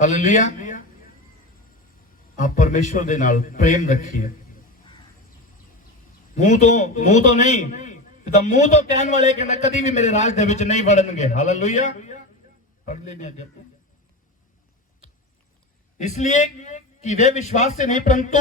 हालेलुया। आप परमेश्वर दे नाल प्रेम रखिए। मुंह तो नहीं, तो मुंह तो कहने वाले कहना कभी भी मेरे राज दे विच नहीं वड़नगे। हालेलुया। पढ़ लेने आगे। इसलिए कि वे विश्वास से नहीं परंतु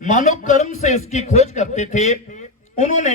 मानव कर्म से उसकी खोज करते थे। उन्होंने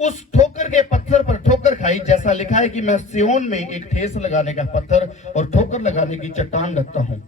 उस ठोकर के पत्थर पर ठोकर खाई, जैसा लिखा है कि मैं सियोन में एक ठेस लगाने का पत्थर और ठोकर लगाने की चट्टान रखता हूं।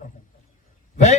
वह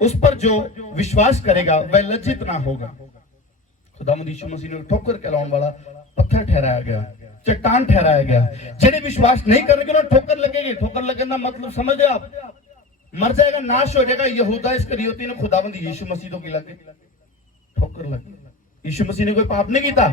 उस पर जो विश्वास करेगा वह लज्जित ना होगा। खुदावंद यीशु मसीह ने ठोकर कहलाने वाला पत्थर ठहराया गया, चट्टान ठहराया गया। जिन्हें विश्वास नहीं करेंगे ना ठोकर लगेगी। ठोकर लगने का मतलब समझ रहे आप? मर जाएगा, नाश हो जाएगा। यहूदा इस्करियोती ने खुदावंद यीशु मसीह तो की लगे ठोकर लगी। यीशु मसीह ने कोई पाप नहीं किया,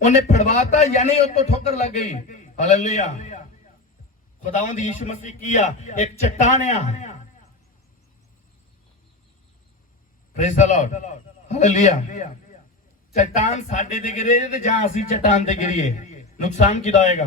उन्हें फड़वाता यानी उसको ठोकर लग गई। हालेलुया। खुदावंद यीशु मसीह किया एक चट्टान है। Praise the Lord. हालेलुया। चट्टान साडे ते गिरे ते जां असीं चट्टान ते गिरीए, नुकसान किदा होएगा?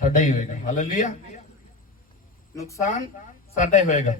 साडा ही होएगा। हालेलुया। नुकसान साडा ही होएगा।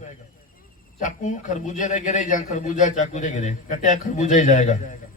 चाकू खरबूजे दे गिरे या खरबूजा चाकू दे गिरे, कटिया खरबूजा ही जाएगा।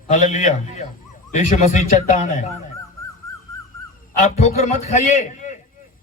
हालेलुया। यीशु मसीह चट्टान है। आप ठोकर मत खाइए,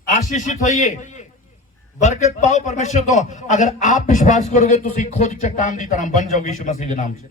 आशीषित होइए, बरकत पाओ परमेश्वर को। अगर आप विश्वास करोगे तो खुद चट्टान की तरह बन जाओगे यीशु मसीह के नाम से।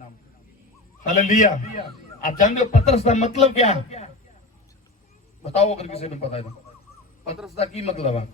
हालेलुया। आप जानते हो पतरस का मतलब क्या है? बताओ अगर किसी को पता है तो। पतरस का की मतलब है?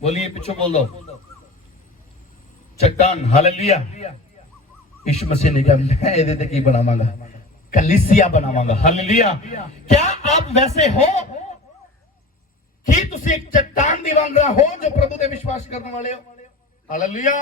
बोलिए, पीछे बोल दो। चट्टान। हालेलुया। यीशु मसीह ने कहा मैं ਇਹਦੇ ਤੇ ਕੀ ਬਣਾਵਾਂਗਾ? कलीसिया बनावांगा। हालेलुया। क्या आप वैसे हो कि तुसी एक चट्टान दी वांगरा हो जो प्रभु दे विश्वास करने वाले हो? हालेलुया।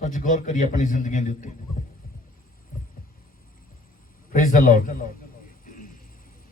तो आज गौर करिए अपनी जिंदगी के उत्ते। Praise the Lord.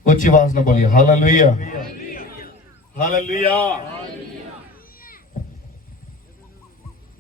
ऊंची आवाज में बोलिए हालेलुया। हालेलुया।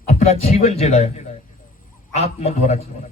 अपना जीवन जेड़ा है आत्मा द्वारा चलना।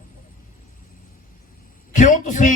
क्यों तुसी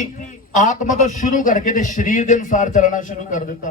आत्मा तो शुरू करके ते शरीर के अनुसार चलना शुरू कर दिता?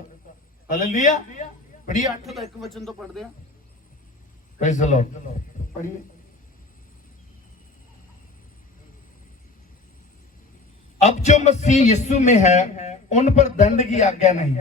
हालेलुया। पढ़िए 8 का एक वचन तो पढ़ते हैं। Praise the Lord. पढ़िए। अब जो मसीह यीशु में है उन पर दंड की आज्ञा नहीं।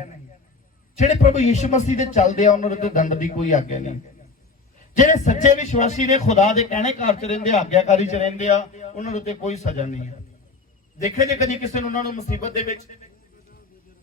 जेड़े प्रभु यीशु मसीह दे चलदे आ उन्हां ते दंड की कोई आज्ञा नहीं। जेड़े सच्चे विश्वासी ने खुदा दे कहने घर च रहिंदे, आज्ञाकारी च रहिंदे आ, उन्हां ते कोई सजा नहीं है। देखे जे कदी किसी ने उन्हां नूं मुसीबत दे विच,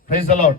प्रेज द लॉर्ड,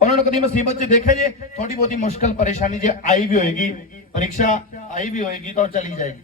उन्हां नूं कदी मुसीबत च देखे जे थोड़ी बहुती मुश्किल परेशानी जे आई भी होएगी, परीक्षा आई भी होएगी तो चली जाएगी।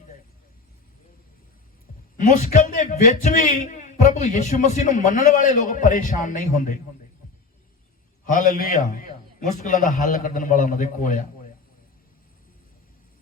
मुश्किल दे विच भी प्रभु यीशु मसीह नूं मनण वाले लोग परेशान नहीं होंदे। हालेलुया। मुश्किलों का हल करने वाला उन्हां दे कोल आ।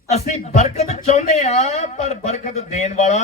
असीं बरकत चाहुंदे आ पर बरकत देण वाला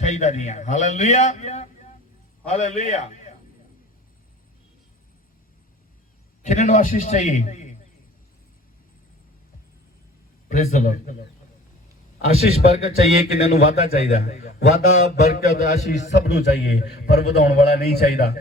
चाहिदा नहीं है। हालेलुया। हालेलुया। किन्हां नूं आशीष चाहिए? Praise the Lord. ਆਸ਼ੀਸ਼ ਬਰਕਤ ਚਾਹੀਏ, ਕਿੰਨੇ ਨੂੰ ਵਾਧਾ ਚਾਹੀਦਾ? ਵਾਧਾ ਬਰਕਤ ਆਸ਼ੀਸ਼ ਸਭ ਨੂੰ ਚਾਹੀਏ, ਪਰ ਵਧਾਉਣ ਵਾਲਾ ਨਹੀਂ ਚਾਹੀਦਾ।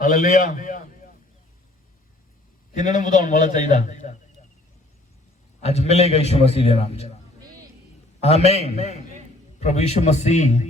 ਹਾਲੇਲੂਇਆ। ਕਿੰਨੇ ਨੂੰ ਵਧਾਉਣ ਵਾਲਾ ਚਾਹੀਦਾ? ਅੱਜ ਮਿਲੇਗਾ ਯਿਸੂ ਮਸੀਹ ਦੇ ਨਾਮ 'ਚ। ਆਮੀਨ। ਪ੍ਰਭੂ ਯਿਸੂ ਮਸੀਹ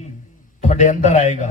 ਤੁਹਾਡੇ ਅੰਦਰ ਆਏਗਾ,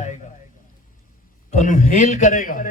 ਤੁਹਾਨੂੰ ਹੀਲ ਕਰੇਗਾ,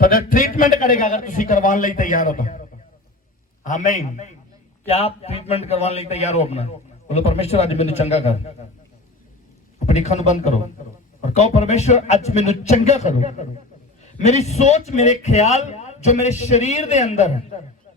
ਤੁਹਾਡਾ ਟ੍ਰੀਟਮੈਂਟ ਕਰੇਗਾ ਅਗਰ ਤੁਸੀਂ ਕਰਵਾਉਣ ਲਈ ਤਿਆਰ ਹੋ ਤਾਂ। ਆਮੀਨ। क्या आप ट्रीटमेंट करवाने लिए तैयार हो अपना? बोलो परमेश्वर आज मैंने चंगा कर। अपनी अखां बंद करो और कहो परमेश्वर आज मैंने चंगा करो। मेरी सोच, मेरे ख्याल जो मेरे शरीर दे अंदर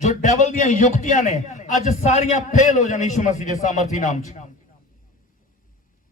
जो डेवल दियां युक्तियां ने आज सारियां फेल हो जानी यीशु मसीह के सामर्थी नाम च।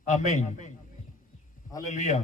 आमीन। हालेलुया।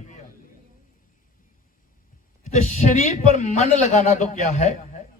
तो शरीर पर मन लगाना तो क्या है?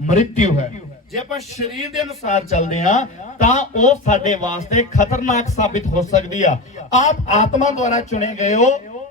मृत्यु है। ਜੇ ਆਪਾਂ ਸਰੀਰ ਦੇ ਅਨੁਸਾਰ ਚੱਲਦੇ ਆ ਤਾਂ ਉਹ ਸਾਡੇ ਵਾਸਤੇ ਖਤਰਨਾਕ ਸਾਬਿਤ ਹੋ ਸਕਦੀ ਆ। ਆਪ ਆਤਮਾ ਦੁਆਰਾ ਚੁਣੇ ਗਏ ਹੋ,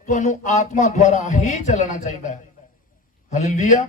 ਤੁਹਾਨੂੰ ਆਤਮਾ ਦੁਆਰਾ ਹੀ ਚੱਲਣਾ ਚਾਹੀਦਾ ਹੈ। ਹਾਲੇਲੂਇਆ।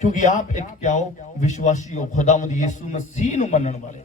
ਕਿਉਂਕਿ ਆਪ ਇੱਕ ਕਿਆ ਹੋ? ਵਿਸ਼ਵਾਸੀ ਹੋ, ਖੁਦਾਵੰਦ ਯਿਸੂ ਮਸੀਹ ਨੂੰ ਮੰਨਣ ਵਾਲੇ।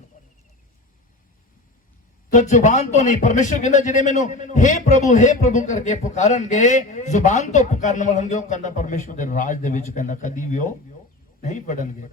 ਤਾਂ ਜ਼ੁਬਾਨ ਤੋਂ ਨਹੀਂ, ਪਰਮੇਸ਼ਰ ਕਹਿੰਦਾ ਜਿਹੜੇ ਮੈਨੂੰ हे ਪ੍ਰਭੂ ਕਰਕੇ ਪੁਕਾਰਨਗੇ, ਜ਼ੁਬਾਨ ਤੋਂ ਪੁਕਾਰਨ ਵਾਲਣਗੇ, ਉਹ ਕਹਿੰਦਾ ਪਰਮੇਸ਼ਰ ਦੇ ਰਾਜ ਦੇ ਵਿੱਚ ਕਹਿੰਦਾ ਕਦੀ ਵੀ ਉਹ ਨਹੀਂ ਵੜਨਗੇ।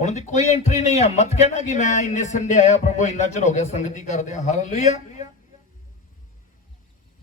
उन्होंने कोई एंट्री नहीं है। मत कहना कि मैं इन्ने संडे आया प्रभु इन्ना चिर हो गया संगति करदे हां। हालेलुया।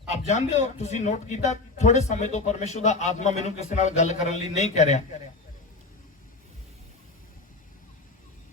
आप जानते हो, तुसी नोट कीता थोड़े समय तो परमेश्वर दा आत्मा मैनू किसी नाल गल करन लई नहीं कह रहा।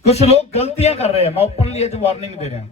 कुछ लोग गलतियां कर रहे हैं, मैं ओपनली आज वार्निंग दे रहा हूं।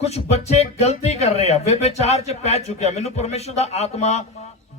कुछ बच्चे गलती कर रहे हैं, वे बेचार च पै चुके हैं। मैनू परमेश्वर दा आत्मा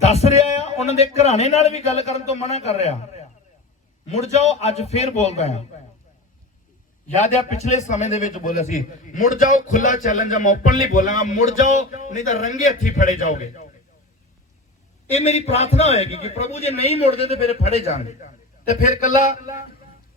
दस रहा है, उन्हां दे घराणे नाल भी गल करन तो मना कर रहा। मुड़ जाओ, अज फिर बोलदा है। याद है पिछले समय दे विच बोलिया सी, मुड़ जाओ, खुला चैलेंज है, मैं ओपनली बोलांगा, मुड़ जाओ नहीं तो रंगे हथी फड़े जाओगे। ये मेरी प्रार्थना होएगी कि प्रभु जी नहीं मुड़दे तो फिर फड़े जाएंगे, तो फिर कला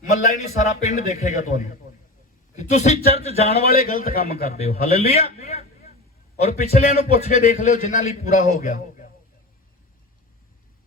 मल्ला ही नहीं सारा पिंड देखेगा तुहानू कि तुसी चर्च जाण वाले गलत काम करदे हो। हालेलुया। और पिछले नू पुछ के देख लियो जिन्हां लई पूरा हो गया।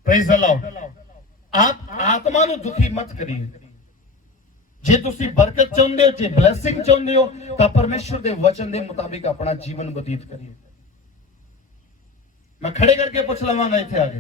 Praise the Lord. आप आत्मा नू दुखी मत करिए। जे तुसी बरकत चाहुंदे हो, जे ब्लैसिंग चाहुंदे हो, तां परमेश्वर दे वचन दे मुताबिक अपना जीवन बतीत करिए। मैं खड़े करके पूछ लवांगा इत्थे आगे।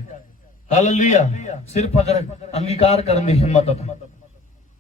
हालेलुया। सिर्फ अगर अंगीकार करने की हिम्मत हो,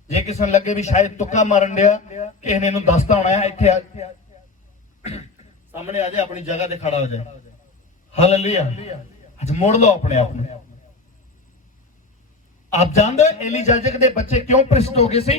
जे किसी लगे भी शायद तुक्का मारन दिया, किसी ने इहनूं दसदा होना है, इत्थे सामने आ जाए, अपनी जगह ते खड़ा हो जाए। हालेलुया। आज मोड़ लो अपने आप में। आप जानते हो एली याजक दे बच्चे क्यों भ्रष्ट हो गए सी?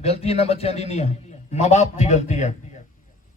गलती इन्हां बच्चों दी नहीं है, मां बाप की गलती है।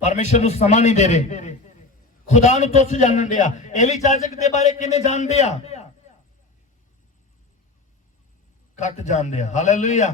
परमेश्वर नूं समा नहीं दे रहे, खुदा नूं तुच्छ जानन दिया। एली याजक दे बारे किने जानदे आ? घट जानदे आ। हालेलुया।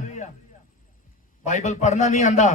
बाइबल पढ़ना नहीं आंदा,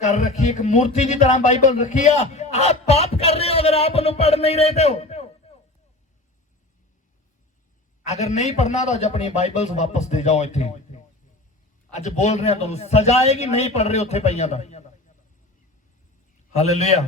कर रखी एक मूर्ति की तरह बाइबल रखी है। आप पाप कर रहे हो अगर आप उन्हें पढ़ नहीं रहे हो। अगर नहीं पढ़ना तो अज अपनी बाइबल वापस दे जाओ। इत्थे अज बोल रहे हैं तुहानू सजा आएगी, नहीं पढ़ रहे उत्थे पईयां दा। हालेलुया।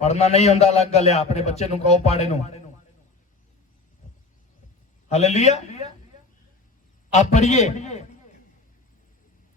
पढ़ना नहीं हुंदा अलग गल है, अपने बच्चे नूं कहो पाड़े नूं। हालेलुया। आप पढ़िए,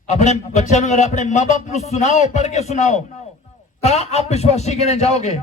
अपने बच्चों नूं, अपने मां बाप नूं सुनाओ, पढ़ के सुनाओ, तां आप विश्वासी गिने जाओगे।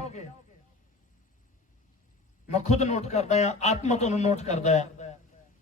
मैं खुद नोट करदा हां, आत्मा तुहानू नोट करदा है।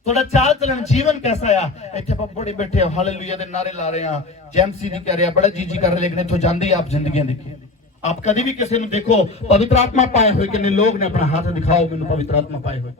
थोड़ा चाल चलन जीवन कैसा है? इतने बड़े बैठे हो, हालेलुया दे नारे ला रहे हैं, जेएमसी दी कह रहे हैं, बड़ा जी कर रहे, लेकिन इत्थों जांदे ही आप जिंदगी देखिए। आप कभी भी किसी ने देखो पवित्र आत्मा पाए हुए, कितने लोग ने अपना हाथ दिखाओ मैनू पवित्र आत्मा पाए हुए।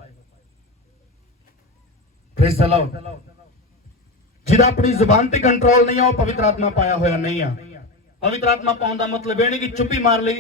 Praise the Lord. जिहदा अपनी जुबान ते कंट्रोल नहीं है, वो पवित्र आत्मा पाया होया नहीं है। पवित्र आत्मा पाउण दा मतलब ये नहीं कि चुप्पी मार ली,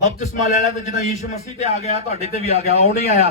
बपतिस्मा ले लिया, तो जिदा यीशु मसीह ते आ गया तुहाडे ते भी आ गया, वो नहीं आया।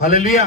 हालेलुया।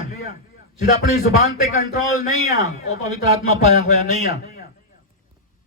जिहदा अपनी जुबान ते कंट्रोल नहीं है, वो पवित्र आत्मा पाया होया नहीं है।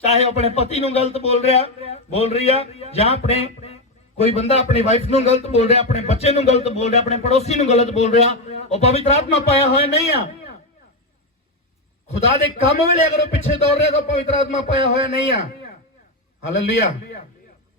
चाहे अपने पति नूं गलत बोल रही है, या अपने कोई बंदा अपनी वाइफ नूं गलत बोल रहा, अपने बच्चे नूं गलत बोल रहा, अपने पड़ोसी नूं गलत बोल रहा, वो पवित्र आत्मा पाया होया नहीं है। खुदा दे काम वेले अगर वो पीछे दौड़ रहे तो पवित्र आत्मा पाया होया नहीं है। हालेलुया।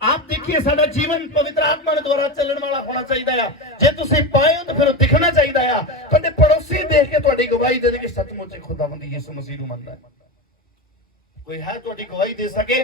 आप देखिए साडा जीवन पवित्र आत्मा के द्वारा चलने वाला होना चाहिए। जे तुसीं पाए हो तो फिर दिखना चाहिए। तुहाडे पड़ोसी देख के तुहाडी गवाही दे कि सचमुच खुदावंद यीशु मसीह नूं मनदा है। कोई है तुहाडी गवाही दे सके?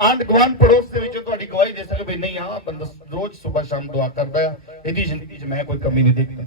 ਆਂਢ ਗੁਆਂਢ ਪੜੋਸ ਦੇ ਵਿੱਚੋਂ ਤੁਹਾਡੀ ਗਵਾਹੀ ਦੇ ਸਕੇ ਵੀ ਨਹੀਂ ਆਹ ਬੰਦਾ ਰੋਜ਼ ਸਵੇਰ ਸ਼ਾਮ ਦੁਆ ਕਰਦਾ ਆ, ਇਹਦੀ ਜ਼ਿੰਦਗੀ 'ਚ ਮੈਂ ਕੋਈ ਕਮੀ ਨਹੀਂ ਦੇਖਦਾ।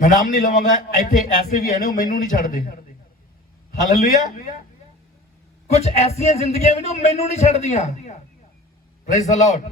ਮੈਂ ਨਾਮ ਨਹੀਂ ਲਵਾਂਗਾ, ਇੱਥੇ ਐਸੇ ਵੀ ਹਨ ਮੈਨੂੰ ਨਹੀਂ ਛੱਡਦੇ। ਹਾਲੇਲੂਇਆ। ਕੁਝ ਐਸੀਆਂ ਜ਼ਿੰਦਗੀਆਂ ਵੀ ਨੇ ਮੈਨੂੰ ਨਹੀਂ ਛੱਡਦੀਆਂ। Praise the Lord.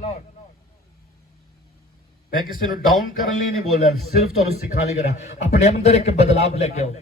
ਮੈਂ ਕਿਸੇ ਨੂੰ ਡਾਊਨ ਕਰਨ ਲਈ ਨਹੀਂ ਬੋਲ ਰਿਹਾ, ਸਿਰਫ ਤੁਹਾਨੂੰ ਸਿਖਾਉਣ ਲਈ ਕਰ ਰਿਹਾ। ਆਪਣੇ ਅੰਦਰ ਇੱਕ ਬਦਲਾਵ ਲੈ ਕੇ ਆਓ।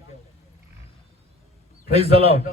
Praise the Lord.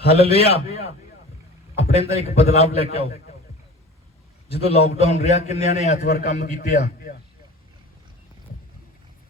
ਹਾਲੇਲੂਇਆ। ਆਪਣੇ ਅੰਦਰ ਇੱਕ ਬਦਲਾਵ ਲੈ ਕੇ ਆਓ। ਜਦੋਂ ਲਾਕਡਾਊਨ ਰਿਹਾ ਕਿੰਨਿਆਂ ਨੇ ਐਤਵਾਰ ਕੰਮ ਕੀਤੇ ਆ?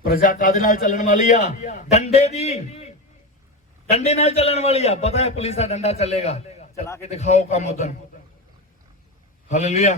ਪ੍ਰਜਾ ਕਾਦੇ ਨਾਲ ਚੱਲਣ ਵਾਲੀ ਆ? ਡੰਡੇ ਦੀ, ਡੰਡੇ ਨਾਲ ਚੱਲਣ ਵਾਲੀ ਆ। ਪਤਾ ਹੈ ਪੁਲਿਸ ਦਾ ਡੰਡਾ ਚੱਲੇਗਾ, ਚਲਾ ਕੇ ਦਿਖਾਓ ਕੰਮ ਉਧਰ। ਹਾਲੇਲੂਇਆ।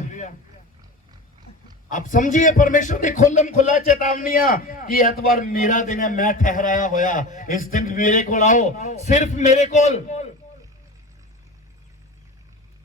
आप समझिए परमेश्वर की खुल्लम खुला चेतावनियां कि एतवार मेरा दिन है, मैं ठहराया होया, इस दिन मेरे को आओ, सिर्फ मेरे को।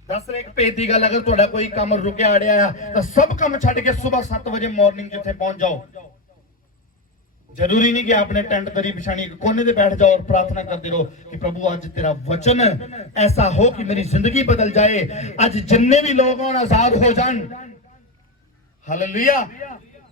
दस एक भेद की गल, अगर तुहाडा कोई काम रुकिया अड़िया तो सब काम छड्ड के सुबह 7 बजे मॉर्निंग जिथे पहुंच जाओ। जरूरी नहीं कि आपने टेंट दरी बिछानी कोने से बैठ जाओ और प्रार्थना करते रहो कि प्रभु आज तेरा वचन ऐसा हो कि मेरी जिंदगी बदल जाए, आज जिन्ने भी लोग आजाद हो जान। हालेलुया।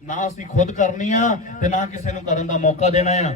ना ਅਸੀਂ खुद करनी आ ते ना किसी ਨੂੰ ਕਰਨ ਦਾ ਮੌਕਾ ਦੇਣਾ ਆ।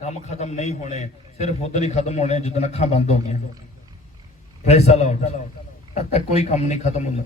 ਕੰਮ ਖਤਮ ਨਹੀਂ ਹੋਣੇ, ਸਿਰਫ ਉਦੋਂ ਹੀ ਖਤਮ ਹੋਣੇ ਜਦੋਂ ਅੱਖਾਂ ਬੰਦ ਹੋ ਗਈਆਂ। Praise the Lord. ਤਦ ਤੱਕ ਕੋਈ ਕੰਮ ਨਹੀਂ ਖਤਮ ਹੁੰਦਾ।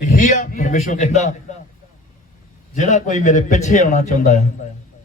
ਇਹੀ ਆ ਪਰਮੇਸ਼ਰ ਕਹਿੰਦਾ ਜਿਹੜਾ ਕੋਈ ਮੇਰੇ ਪਿੱਛੇ ਆਉਣਾ ਚਾਹੁੰਦਾ ਆ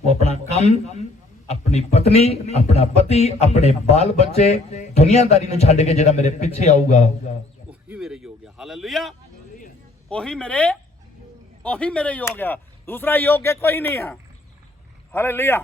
ਉਹ ਆਪਣਾ ਕੰਮ, ਆਪਣੀ ਪਤਨੀ, ਆਪਣਾ ਪਤੀ, ਆਪਣੇ ਬਾਲ ਬੱਚੇ, ਦੁਨੀਆਦਾਰੀ ਨੂੰ ਛੱਡ ਕੇ ਜਿਹੜਾ ਮੇਰੇ ਪਿੱਛੇ ਆਊਗਾ ਉਹੀ ਮੇਰੇ ਯੋਗ ਆ। ਹਾਲੇਲੂਇਆ। ਉਹੀ ਮੇਰੇ ਯੋਗ ਆ, ਦੂਸਰਾ ਯੋਗ ਕੋਈ ਨਹੀਂ ਆ। ਹਾਲੇਲੂਇਆ।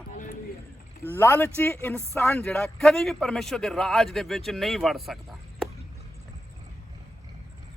ਲਾਲਚੀ ਇਨਸਾਨ ਜਿਹੜਾ ਕਦੇ ਵੀ ਪਰਮੇਸ਼ਰ ਦੇ ਰਾਜ ਦੇ ਵਿੱਚ ਨਹੀਂ ਵੜ ਸਕਦਾ।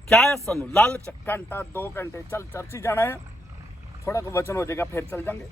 ਕਿਆ ਹੈ ਸਾਨੂੰ ਲਾਲਚ? ਘੰਟਾ 2 ਘੰਟੇ ਚੱਲ ਚਰਚ ਹੀ ਜਾਣਾ ਹੈ, थोड़ा को वचन हो जाएगा फिर चल जाएंगे,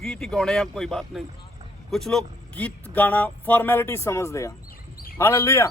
गीत ही गाने हैं, कोई बात नहीं। कुछ लोग गीत गाना फॉर्मेलिटी समझते हैं। हालेलुया।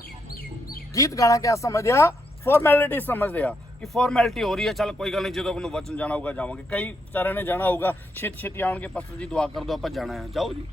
गीत गाना क्या समझते हैं? फॉर्मेलिटी समझते हैं कि फॉर्मेलिटी हो रही है, चल कोई गल नहीं, जो को वचन जाना होगा जावांगे। कई चारे ने जाना होगा, छेती आउणगे, पास्टर जी दुआ कर दो, आप जाना है, जाओ जी।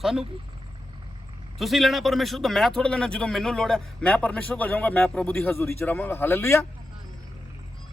सानू की तुसीं लेना परमेश्वर तो मैं थोड़ा लेना। जो मैनू लोड़ है मैं परमेश्वर को जाऊंगा, मैं प्रभु की हजूरी च रहांगा। हालेलुया।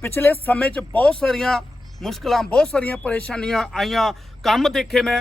पिछले समय च बहुत सारियां मुश्किल, बहुत सारिया परेशानियां आईया, काम देखे, मैं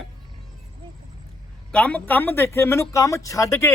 काम देखे, मैनू काम छड्ड के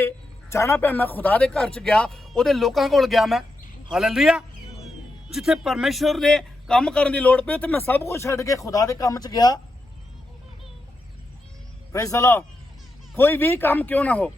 जाना पिया। मैं खुदा दे घर च गया, ओदे लोकां कोल गया मैं। हालेलुया। जिथे परमेश्वर दे काम करन दी लोड़ पई, मैं सब कुछ छड्ड के खुदा दे काम च गया। Praise the Lord. कोई भी काम क्यों ना हो,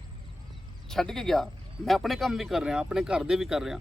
छड्ड के गया। मैं अपने काम भी कर रहा, अपने घर दे भी कर रहा,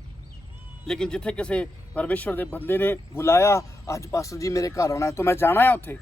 लेकिन जिथे किसी परमेश्वर के बंदे ने बुलाया, आज पास्टर जी मेरे घर आना है, तो मैं जाना है उत्थे।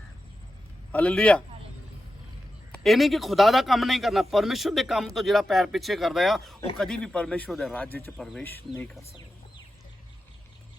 हालेलुया। ये नहीं कि खुदा दा काम नहीं करना, परमेश्वर के काम तो जिहड़ा पैर पिछे करदा है वो कभी भी परमेश्वर के राज्य च प्रवेश नहीं कर सकता।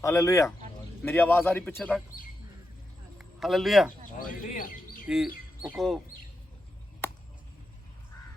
हालेलुया। मेरी आवाज आ रही पीछे तक? हालेलुया। कि को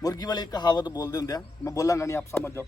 मुर्गी वाली कहावत बोलते होंगे, मैं बोलांगा नहीं, आप समझ जाओ।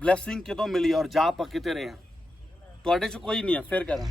ब्लैसिंग कितों मिली और जा आप किते रहे हैं, तुहाडे च कोई नहीं है। फिर कह रहा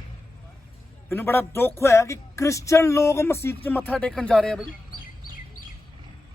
मैनूं बड़ा दुख होया कि क्रिश्चियन लोग मसीत च मत्था टेकन जा रहे हैं भाई,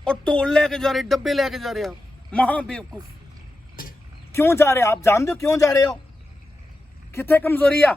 और टोल लैके जा रहे, डब्बे लैके जा रहे हो। महा बेवकूफ। क्यों जा रहे हो? आप जानते हो क्यों जा रहे हो? किथे कमजोरी आ?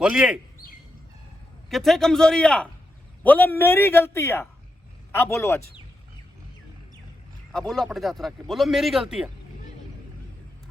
बोलिए, किथे कमजोरी आ? बोलो मेरी गलती आ। आप बोलो, आज आप बोलो, अपने हाथ रख के बोलो मेरी गलती है।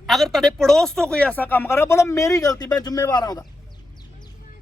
अगर तेरे पड़ोस तो कोई ऐसा काम कर रहा, बोलो मेरी गलती, मैं जिम्मेवार हूं,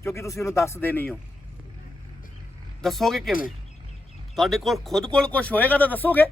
क्योंकि तुसीं उन्हें दसदे नहीं हो। दसोगे किवें? तुहाडे कोल खुद कोल कुछ होएगा तो दसोगे।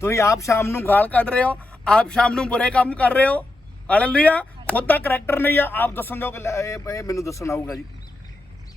तुसीं आप शाम नूं गाल कढ रहे हो, आप शाम नूं बुरे काम कर रहे हो। हालेलुया। खुद का करैक्टर नहीं है, आप दसन जाओगे ये मैनूं दसन आऊगा जी।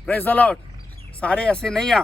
Praise the Lord. सारे ऐसे नहीं आ,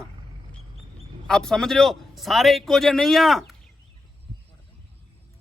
आप समझ रहे हो? सारे इक्को जे नहीं आ।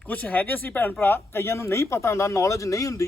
कुछ हैगे सी भैन भरा, कईयां नूं नहीं पता हुंदा, नॉलेज नहीं हुंदी,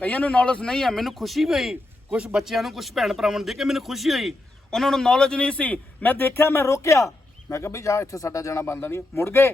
कईयां नूं नॉलेज नहीं है। मैनूं खुशी भी हुई, कुछ बच्चों नूं, कुछ भैन भरावां नूं देख के मैनूं खुशी हुई, उन्हां नूं नॉलेज नहीं सी। मैं देखा, मैं रोकिया, मैं कहा भाई जा, इत्थे साडा जाना बनदा नहीं। मुड़ गए।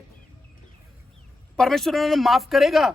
परमेश्वर उन्हां नूं माफ करेगा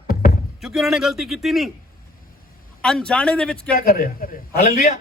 क्योंकि उन्होंने गलती की नहीं। अनजाने दे विच क्या कर रहे हैं? हालेलुया।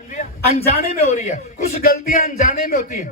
अनजाने में हो रही है, कुछ गलतियां अनजाने में होती हैं।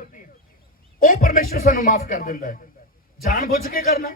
ਉਹ ਪਰਮੇਸ਼ਰ ਸਾਨੂੰ ਮਾਫ ਕਰ ਦਿੰਦਾ ਹੈ। ਜਾਣ ਬੁੱਝ ਕੇ ਕਰਨਾ।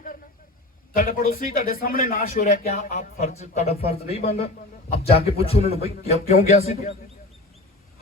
ਤੁਹਾਡਾ ਪੜੋਸੀ ਤੁਹਾਡੇ ਸਾਹਮਣੇ ਨਾਸ਼ ਹੋ ਰਿਹਾ, ਕਿਆ ਆਪ ਤੁਹਾਡਾ ਫਰਜ਼ ਨਹੀਂ ਬਣਦਾ? ਆਪ ਜਾ ਕੇ ਪੁੱਛੋ ਉਹਨਾਂ ਨੂੰ, ਬਈ ਕਿਉਂ ਗਿਆ ਸੀ ਤੂੰ?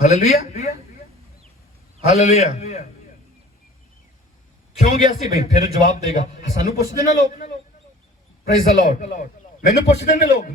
ਹਾਲੇਲੂਇਆ, ਹਾਲੇਲੂਇਆ, ਕਿਉਂ ਗਿਆ ਸੀ ਬਈ? ਫਿਰ ਜਵਾਬ ਦੇਗਾ। ਸਾਨੂੰ ਪੁੱਛਦੇ ਨਾ ਲੋਕ, ਪ੍ਰੇਜ਼ ਦ ਲਾਰਡ, ਮੈਨੂੰ ਪੁੱਛਦੇ ਨੇ ਲੋਕ,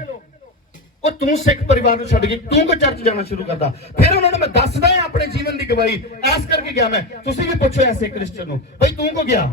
ਉਹ ਤੂੰ ਸਿੱਖ ਪਰਿਵਾਰ ਨੂੰ ਛੱਡ ਕੇ ਤੂੰ ਕੋ ਚਰਚ ਜਾਣਾ ਸ਼ੁਰੂ ਕਰਦਾ? ਫਿਰ ਉਹਨਾਂ ਨੂੰ ਮੈਂ ਦੱਸਦਾ ਹਾਂ ਆਪਣੇ ਜੀਵਨ ਦੀ ਗਵਾਹੀ, ਐਸ ਕਰਕੇ ਗਿਆ ਮੈਂ। ਤੁਸੀਂ ਵੀ ਪੁੱਛੋ ਐਸੇ ਕ੍ਰਿਸਚੀਅਨ ਨੂੰ, ਬਈ ਤੂੰ ਕੋ ਗਿਆ?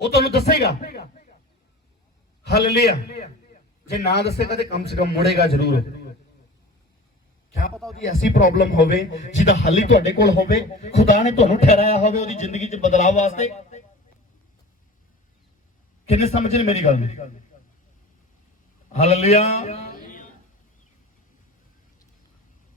ਉਹ ਤੁਹਾਨੂੰ ਦੱਸੇਗਾ। ਹਾਲੇਲੂਇਆ। ਜੇ ਨਾ ਦੱਸੇਗਾ ਤੇ ਕਮ ਸੇ ਕਮ ਮੁੜੇਗਾ ਜ਼ਰੂਰ। ਕਿਆ ਪਤਾ ਉਹਦੀ ਐਸੀ ਪ੍ਰੋਬਲਮ ਹੋਵੇ ਜਿਹਦਾ ਹੱਲ ਹੀ ਤੁਹਾਡੇ ਕੋਲ ਹੋਵੇ, ਖੁਦਾ ਨੇ ਤੁਹਾਨੂੰ ਠਹਿਰਾਇਆ ਹੋਵੇ ਉਹਦੀ ਜ਼ਿੰਦਗੀ 'ਚ ਬਦਲਾਅ ਵਾਸਤੇ। ਕਿੰਨੇ ਸਮਝ ਰਹੇ ਮੇਰੀ ਗੱਲ ਨੂੰ? ਹਾਲੇਲੂਇਆ।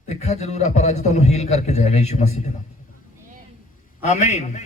ਦੇਖਾ ਜ਼ਰੂਰ ਆ, ਪਰ ਅੱਜ ਤੁਹਾਨੂੰ ਹੀਲ ਕਰਕੇ ਜਾਏਗਾ ਯਿਸੂ ਮਸੀਹ ਦੇ ਨਾਮ। ਆਮੀਨ।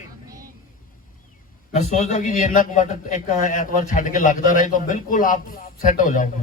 मैं सोचता हूँ कि ये इतना वक्त एक एतवार छड़ के लगता रहे तो बिल्कुल आप सेट हो जाओगे।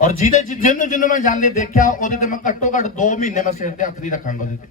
और जिन्होंने मैं जाने देखा ਉਹਦੇ ਤੇ ਮੈਂ ਘੱਟੋ ਘੱਟ 2 ਮਹੀਨੇ ਮੈਂ ਸਿਰ ਤੇ ਹੱਥ ਨਹੀਂ ਰੱਖਾਂਗਾ ਉਹਦੇ ਤੇ,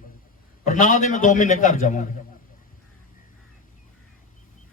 ਪਰ ਨਾ ਉਹਦੇ ਮੈਂ 2 ਮਹੀਨੇ ਘਰ ਜਾਵਾਂਗਾ,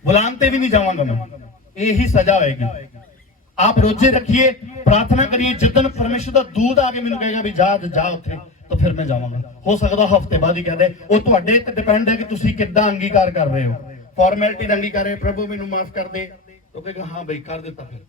बुलान ਤੇ ਵੀ ਨਹੀਂ ਜਾਵਾਂਗਾ ਮੈਂ। ਇਹੀ ਸਜ਼ਾ ਹੋਏਗੀ। आप रोजे रखिए, प्रार्थना करिए, जितन परमेश्वर ਦਾ ਦੂਤ ਆ ਕੇ ਮੈਨੂੰ ਕਹੇਗਾ ਵੀ ਜਾ ਉੱਥੇ, तो फिर मैं जावांगा। हो सकता हफ्ते बाद ही कह दे। वो ਤੁਹਾਡੇ ਤੇ ਡਿਪੈਂਡ ਹੈ ਕਿ ਤੁਸੀਂ ਕਿੱਦਾਂ ਅੰਗੀਕਾਰ ਕਰ ਰਹੇ ਹੋ। फॉर्मेलिटी दंगी करे, प्रभु मैनू माफ कर दे, तो कहेगा हाँ भाई कर देता। फिर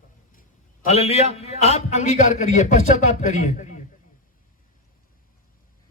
हालेलुया। आप अंगीकार करिए, पश्चाताप करिए।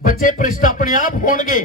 बच्चे भ्रष्ट अपने आप होंगे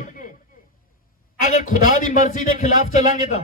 अगर खुदा दी मर्जी के खिलाफ चलांगे। तो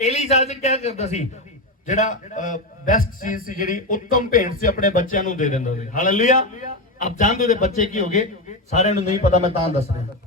एलीजाज क्या करता सी, जेड़ा बेस्ट चीज सी, जेड़ी उत्तम भेंट से अपने बच्चों को दे दिंदा सी। हालेलुया। आप जानते हो बच्चे की हो गए, सारे नहीं पता, मैं तां दस रहा।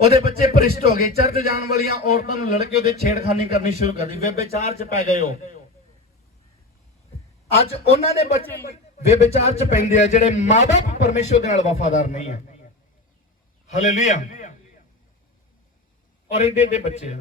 ਉਹਦੇ ਬੱਚੇ ਭ੍ਰਿਸ਼ਟ ਹੋ ਗਏ, ਚਰਚ ਜਾਣ ਵਾਲੀਆਂ ਔਰਤਾਂ ਨੂੰ ਲੜ ਕੇ ਉਹਦੇ ਛੇੜਖਾਨੀ ਕਰਨੀ ਸ਼ੁਰੂ ਕਰ ਦਿੱਤੀ, ਵਿਚਾਰ ਚ ਪੈ ਗਏ ਉਹ। ਅੱਜ ਉਹਨਾਂ ਦੇ ਬੱਚੇ ਵਿਚਾਰ ਚ ਪੈਂਦੇ ਆ ਜਿਹੜੇ ਮਾਂ-ਬਾਪ ਪਰਮੇਸ਼ਰ ਦੇ ਨਾਲ ਵਫਾਦਾਰ ਨਹੀਂ ਹੈ। ਹਾਲੇਲੂਇਆ। ਔਰ ਇਹਦੇ ਬੱਚੇ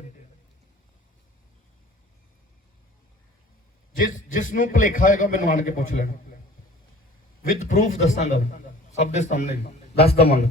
ਜਿਸ ਨੂੰ ਭੁਲੇਖਾ ਹੋਏਗਾ ਮੈਨੂੰ ਆਣ ਕੇ ਪੁੱਛ ਲੈਣਾ, ਵਿਦ ਪ੍ਰੂਫ ਦੱਸਾਂਗਾ, ਸਭ ਦੇ ਸਾਹਮਣੇ ਦੱਸ ਦਵਾਂਗਾ।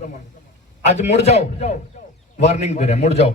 ਅੱਜ ਮੁੜ ਜਾਓ, वार्निंग दे रहा है, मुड़ जाओ।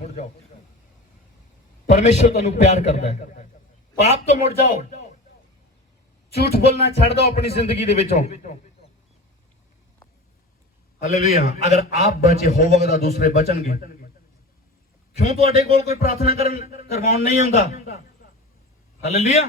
परमेश्वर तुहानू प्यार करता है। पाप तो मुड़ जाओ, झूठ बोलना छड़ दो अपनी जिंदगी दे विचों। हालेलुया। अगर आप बचे होवोगे तो दूसरे बचणगे। क्यों तुहाडे कोल कोई प्रार्थना करवाउण नहीं आउंदा? हालेलुया।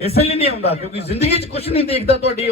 इसलिए नहीं आउंदा क्योंकि जिंदगी च कुछ नहीं देखदा तुहाडी।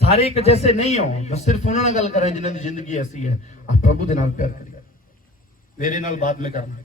सारे एक जैसे नहीं हो, बस सिर्फ उन्होंने गल करें जिन्होंने जिंदगी ऐसी है। आप प्रभु के नाल प्यार करिए, मेरे नाल बाद में करना।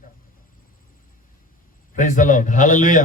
Praise the Lord. हालेलुया।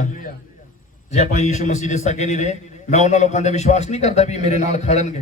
जे आप यीशु मसीह दे सके नहीं रहे, मैं उन्होंने लोगों दे विश्वास नहीं करता भी मेरे नाल खड़नगे।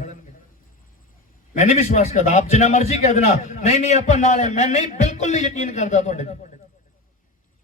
मैं नहीं विश्वास करता। आप जिन्ना मर्जी कह देना नहीं आप नाल है, मैं नहीं, बिल्कुल नहीं यकीन करता तुहाडे,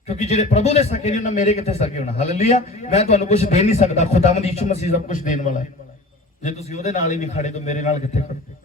क्योंकि जिहड़े प्रभु दे सके नहीं उन्होंने मेरे किथे सके होना। हालेलुया। मैं तुहानू कुछ दे नहीं सकता, खुदावंद यीशु मसीह सब कुछ देने वाला है। जे तुसी ओहदे नाल ही नहीं खड़े तो मेरे नाल किथे खड़े?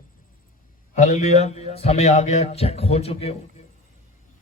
हालेलुया। समय आ गया, चेक हो चुके हो,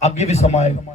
आगे भी समय आएगा।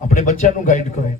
अपने बच्चों को गाइड करो,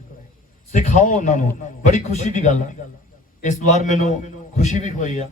सिखाओ उन्होंने। बड़ी खुशी की गल है, इस बार मैनू खुशी भी हुई है।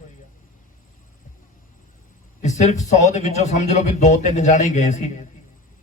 सिर्फ 100 दे विचों समझ लो भी 2-3 जाने गए सी,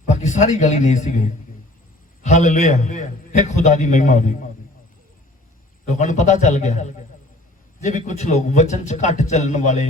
बाकी सारी गली नहीं सी गई। हालेलुया। फिर खुदा दी महिमा हुई, लोगों को पता चल गया। जे भी कुछ लोग वचन च घट चलने वाले,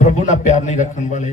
प्रभु ना प्यार नहीं रखने वाले,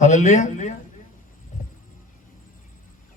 हालेलुया,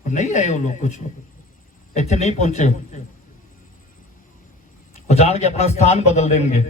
नहीं आए वो लोग, कुछ लोग इतने नहीं पहुंचे, वो जान के अपना स्थान बदल देंगे।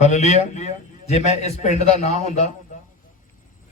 हालेलुया। जे मैं इस पिंड का ना होंदा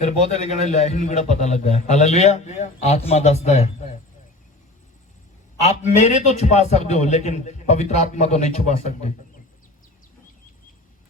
फिर बहुते ने कहना लै इहनूं किहड़ा पता लगा है। हालेलुया। आत्मा दसदा है। आप मेरे तो छुपा सकते हो लेकिन पवित्र आत्मा तो नहीं छुपा सकते।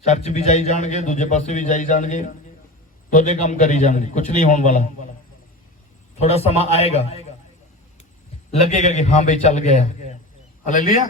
चर्च भी जाई जाएंगे, दूजे पासे भी जाई जाएंगे, दोनों काम करी जाएंगे, कुछ नहीं होने वाला। थोड़ा समा आएगा, लगेगा कि हाँ भाई चल गया। हालेलुया।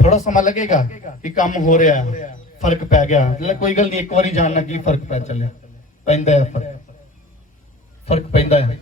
थोड़ा समा लगेगा कि काम हो रहा है, फर्क पै गया। मतलब कोई गल नहीं, एक बार जानना की फर्क पै चलिया, पैंदा है फर्क पैंदा है।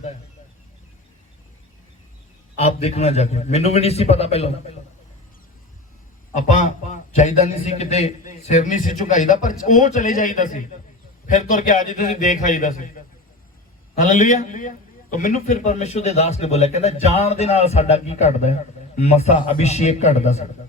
आप देखना जाके, मैनू भी नहीं सी पता पहला, ਆਪਾਂ ਚਾਹੀਦਾ ਨਹੀਂ ਸੀ, ਕਿਤੇ ਸਿਰ ਨਹੀਂ ਸੀ ਝੁਕਾਈਦਾ, ਪਰ ਉਹ ਚਲੇ ਜਾਈਦਾ ਸੀ, ਫਿਰ ਤੁਰ ਕੇ ਆ ਜਾਂਦੇ ਸੀ, ਦੇਖ ਆਈਦਾ ਸੀ। ਹਾਲੇਲੂਇਆ। तो मैनू फिर परमेश्वर दे दास ने बोलिया, कहंदा जान दे नाल साडा की घटदा है, मसा अभिषेक घटदा साडा।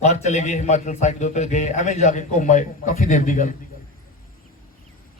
बाहर चले गए, हिमाचल साइड दे उत्ते गए, एवें जाके घूम आए, काफी देर दी गल।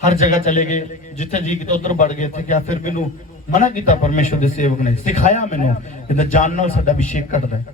हर जगह चले गए, जिथे जी किते उधर बढ़ गए थे। क्या फिर मैनू मना किया परमेश्वर दे सेवक ने, सिखाया मैनू, कहंदा जान नाल साडा अभिषेक घटदा है।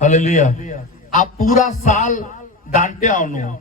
हालेलुया। आप पूरा साल डांटिया उन्होंने,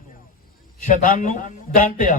शैतान नू डांटिया,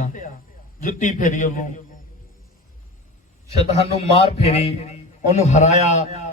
जुत्ती फेरी उन्होंने, शैतान नू मार फेरी, उन्होंने हराया,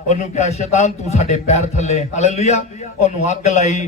उन्होंने कहा शैतान तू साडे पैर थले। हालेलुया। उन्होंने अग लाई,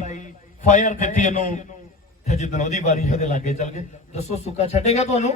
फायर दी उन्होंने, जिदन ओदी वारी ओदे लागे चल गए। दसो सुक्का छड्डेगा तुहानू?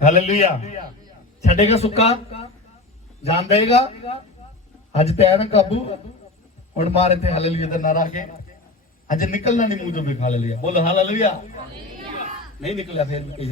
हालेलुया। छड्डेगा सुक्का? जान देगा? अज ते ना काबू, हुण मारे थे हालेलुया दा नारा के, अज निकलना नहीं मुंह चों भी। हालेलुया बोलो, हालेलुया। नहीं निकला, फिर भी कही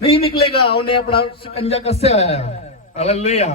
नहीं निकलेगा, उन्हें अपना शिकंजा कस्या होया है। हालेलुया।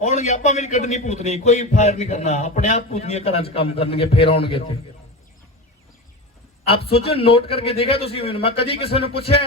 आउणगे, आपां भी नहीं कड्डनी भूतनी, कोई फायर नहीं करना, अपने आप भूतनियां घरां च काम करनगे, फिर आउणगे इत्थे। आप सोचो, नोट करके देखा तुसीं मैनूं, मैं कदी किसी ने पूछया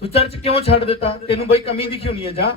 तू चर्च क्यों छड्ड दिता, तेनू बई कमी दिखी होनी है, जा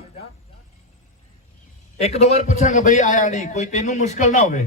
एक दो बार पूछांगा, बई आया नहीं, कोई तेनू मुश्किल ना होवे।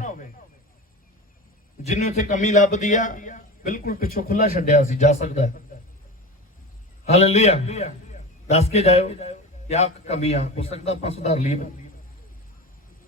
जिन्नू इत्थे कमी लभदी आ, बिल्कुल पिछों खुला छड्डिया सी, जा सकदा है। हालेलुया। दस के जाओ क्या कमी आ, हो सकदा आपां सुधार लईए।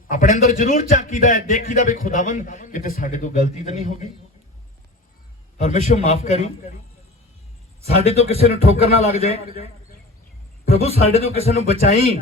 अपने अंदर जरूर झाकीदा है, देखीदा भी खुदावंद किते साडे तो गलती तो नहीं होगी, परमेश्वर माफ करी, साडे तो किसी नूं ठोकर ना लग जाए, प्रभु साडे तो किसी नूं बचाई।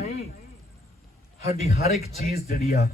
साडी हर एक चीज जिहड़ी आ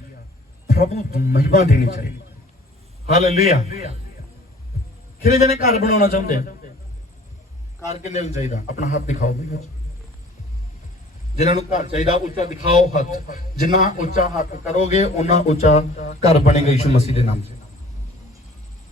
प्रभु तूं महिमा देनी चाहिए। हालेलुया। कितने जने घर बनाना चाहते हैं? घर किन्ने नूं चाहिए? अपना हाथ दिखाओ। जिन्होंने घर चाहिए उच्चा दिखाओ हाथ, जिन्ना उच्चा हाथ करोगे उन्ना उच्चा घर बनेगा यीशु मसीह के नाम से।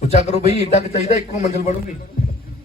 उच्चा करो भाई, इतना कि चाहिए इको मंजिल बनूगी।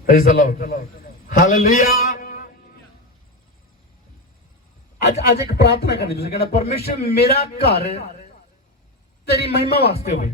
Praise the Lord. हालेलुया। आज एक प्रार्थना करनी, तुसीं कहना परमेश्वर मेरा घर तेरी महिमा वास्ते होवे।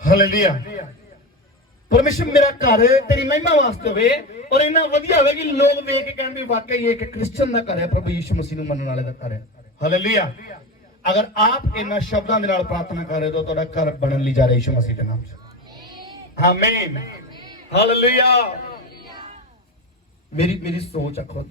हालेलुया। परमेश्वर मेरा घर तेरी महिमा वास्ते होवे, और इन्ना वधिया होवे कि लोग वेख के कहण भी वाकई एक क्रिश्चियन दा घर है, प्रभु यीशु मसीह नूं मनण वाले दा घर है। हालेलुया। अगर आप इन्ना शब्दां दे नाल प्रार्थना कर रहे हो तो तुहाडा घर बनन लई जा रहा है यीशु मसीह दे नाम से। आमीन। हालेलुया। मेरी सोच आखो,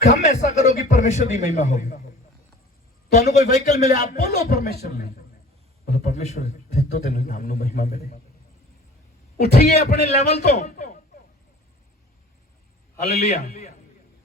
हम ऐसा करो कि परमेश्वर की महिमा होगी। तुहानू कोई व्हीकल मिले, आप बोलो परमेश्वर ने, बोलो परमेश्वर फिर तो तेन नाम नूं महिमा मिले। उठिए अपने लेवल तो, हालेलुया,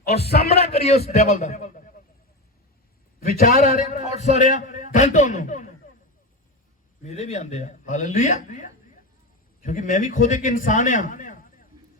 और सामना करिए उस डेवल का। विचार आ रहे, थॉट्स आ रहे, घंटों मेरे भी आंदे आ। हालेलुया। क्योंकि मैं भी खुद एक इंसान आ,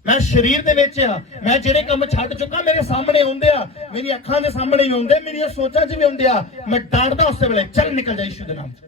मैं शरीर दे विच आ, मैं जेड़े काम छड्ड चुका मेरे सामने आउंदे आ, मेरी अखां दे सामने ही आउंदे, मेरी सोचां च भी आउंदे आ। मैं डांटदा उस वेले, चल निकल जा यीशु दे नाम से।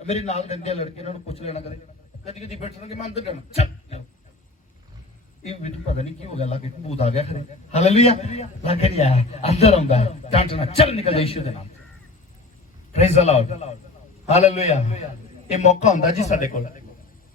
मेरे नाल रहंदे लड़के, इन्हां नूं पुछ लेना, कदी कदी बैठणगे, मैं अंदर जाना, चल ये भी पता नहीं की हो गया, लागे भूत आ गया खरे। हालेलुया। लागे नहीं आया, अंदर आउंदा है, डांटना, चल निकल जा यीशु दे नाम से। Praise the Lord. हालेलुया। ये मौका हुंदा जी साडे कोल,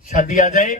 शादी आ जाए,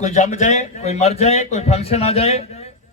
कोई जम जाए, कोई मर जाए, कोई फंक्शन आ जाए,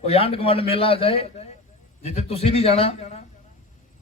कोई आंढ गुआंढ मेला आ जाए, जिथे तुसी नहीं जाना।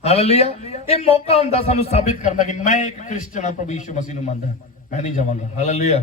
हालेलुया। ये मौका हुंदा सानू साबित करना कि मैं एक क्रिश्चियन हां, प्रभु यीशु मसीह नूं मनदा, मैं नहीं जावांगा। हालेलुया।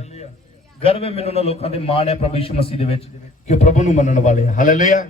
गर्व है मैनूं, लोकां दे माण है प्रभु यीशु मसीह दे विच कि प्रभु नूं मनण वाले है। हालेलुया।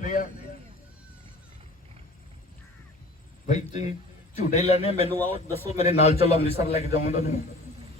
भाई तुसीं झूठे लैणे, मैनूं आओ दसो, मेरे नाल चलो, अमृतसर लेके जावां, तुहानूं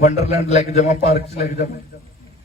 वंडरलैंड लेके जावां, पार्क च लेके जावां,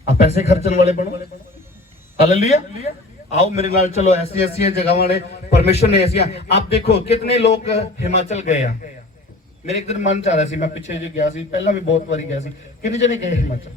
आप पैसे खर्चन वाले बनो। हालेलुया। आओ मेरे नाल चलो, ऐसी ऐसी जगहों ने परमेश्वर ने ऐसी। आप देखो कितने लोग हिमाचल गए आ। मेरे एक दिन मन चाह रहा सी, मैं पिछे जो गया सी, पहला भी बहुत बारी गया सी। कितने जने गए हिमाचल?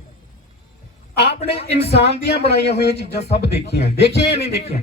आपने इंसान दियां बनाई हुई चीजां सब देखियां, देखियां नहीं देखियां,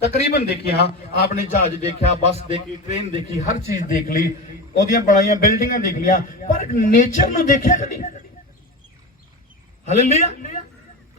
तकरीबन देखियां। आपने जहाज देखा, बस देखी, ट्रेन देखी, हर चीज देख ली, ओदियां बनाई बिल्डिंगां देख लिया, पर नेचर नूं देखिया कदी? हालेलुया।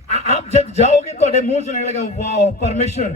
आप जब जाओगे तो मुंह से निकलेगा, वाह परमेश्वर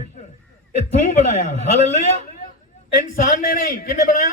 ये तू बनाया। हालेलुया। इंसान ने नहीं, किसने बनाया?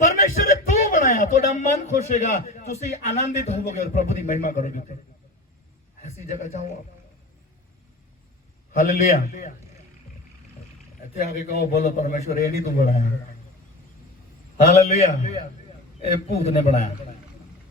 परमेश्वर ने तू बनाया, ਤੁਹਾਡਾ ਮਨ ਖੁਸ਼ ਹੋਏਗਾ, ਤੁਸੀਂ ਆਨੰਦਿਤ ਹੋਵੋਗੇ और प्रभु की महिमा करोगे। ऐसी जगह जाओ आप। हालेलुया। ਇੱਥੇ ਆ ਕੇ ਕਹੋ, बोलो परमेश्वर ये नहीं तू बनाया। हालेलुया। ये भूत ने बनाया,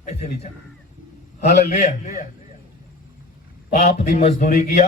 ਇੱਥੇ नहीं जाना। हालेलुया। पाप की मजदूरी किया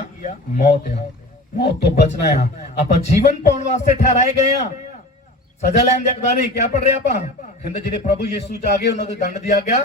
मौत है, मौत तो बचना है। आप जीवन पाने वास्ते ठहराए गए हैं, सजा लैन जगदा नहीं। क्या पढ़ रहे आप? कहते जिहड़े प्रभु यीशु च आ गए उन्होंने दंड दिया गया।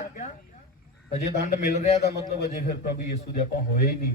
अजे दंड मिल रहा दा मतलब अजे फिर प्रभु यीशु दे आपां होए ही नहीं।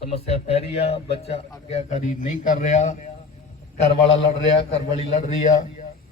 समस्या पै रही आ, बच्चा आज्ञाकारी नहीं कर रहा, घर वाला लड़ रहा, घर वाली लड़ रही है।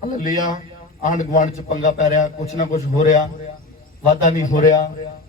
हालेलुया। आंढ गुआंढ च पंगा पै रहा, कुछ ना कुछ हो रहा, वादा नहीं हो रहा,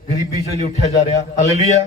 गरीबी चो नहीं उठा जा रहा। हालेलुया।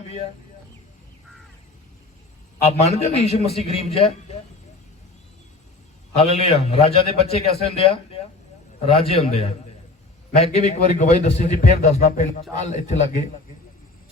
आप मानते हो कि यीशु मसीह गरीब जो है? हालेलुया। राजा दे बच्चे कैसे होंदे आ? राजे होंदे आ। मैं अगे भी एक बार गवाही दसी थी, फिर दसदा। पिंड चाल इत्थे लगे,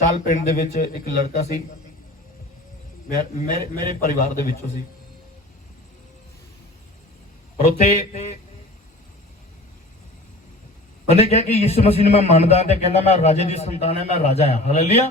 चाल पिंड दे विच एक लड़का सी, मेरे परिवार दे विचों सी। और उत्थे उन्हें कहा कि यीशु मसीह नूं मैं मनदा ते कहंदा मैं राजे दी संतान है, मैं राजा हां। हालेलुया।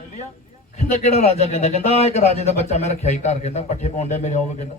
कहंदा किहड़ा राजा? कहंदा एक राजे दा बच्चा मैं रखिया ही घर, कहंदा पट्ठे पाउंदे मेरे होवे। कहंदा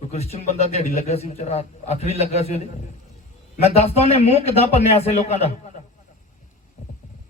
कोई क्रिश्चियन बंदा दिहाड़ी लगा सी, बेचारा आखरी लगा सी। मैं दसदा उन्हें मुंह किदां भन्निया सी लोकां दा।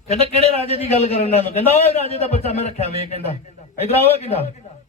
कहंदा किहड़े राजे दी गल करन लगा? कहंदा ओए राजे दा बच्चा मैं रखिया वे। कहंदा इधर आओ। कहंदा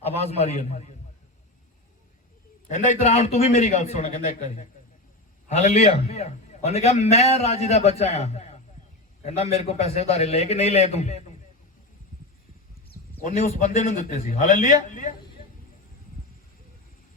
आवाज मारी उन्हें। कहंदा इधर आउण, तू भी मेरी गल सुन। कहंदा एक बारी। हालेलुया। उन्हें कहा मैं राजे दा बच्चा हां। कहंदा मेरे को पैसे उधारे ले कि नहीं ले तू? उन्हें उस बंदे नूं दित्ते सी। हालेलुया।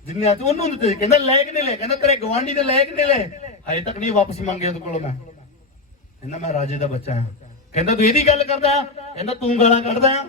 जिन्हें आते उन्होंने दित्ते सी। कहंदा ले कि नहीं ले? कहंदा तेरे गवांढी ने ले कि नहीं ले? अजे तक नहीं वापस मंगे उहदे कोलों मैं। कहंदा मैं राजे दा बच्चा हां। कहंदा तू इहदी गल करदा है? कहंदा तू गालां कढदा है?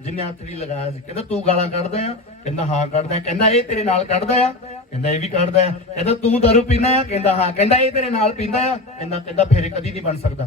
जिन्हें हथ नहीं लगाया सी। कहंदा तू गालां कढदा है? कहंदा हां कढदा है। कहंदा ये तेरे नाल कढदा है? कहंदा ये भी कढदा है। कहंदा तू दारू पीना है? कहंदा हां। कहंदा ये तेरे नाल पींदा है? कहंदा फिर कदी नहीं बन सकदा।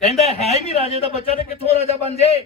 कहंदा है ही नहीं राजे दा बच्चा ते कित्थों राजा बन जाए?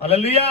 हालेलुया।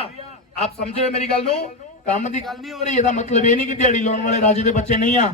आप समझ रहे मेरी गल नूं? काम की गल नहीं हो रही। इसका मतलब ये नहीं कि दिहाड़ी लाने वाले राजे के बच्चे नहीं आ।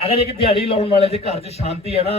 अगर एक दिहाड़ी लाने वाले के घर च शांति है ना,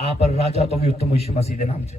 आप राजा तो भी उत्तम यीशु मसीह के नाम से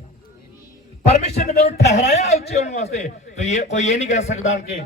परमेश्वर ने मेरे ठहराया उच्चे होने वास्ते। तो ये कोई ये नहीं कह सकता कि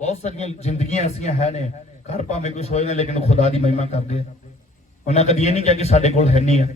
बहुत सारी जिंदगियां ऐसियां है ने घर भावे कोई सोए ने लेकिन खुदा की महिमा करते। उन्हें कभी ये नहीं कहा कि साडे कोल है नहीं है,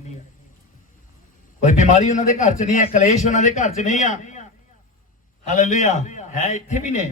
कोई बीमारी उन्होंने घर च नहीं है, कलेश उन्होंने घर च नहीं है। हालेलुया। है इत्थे भी ने,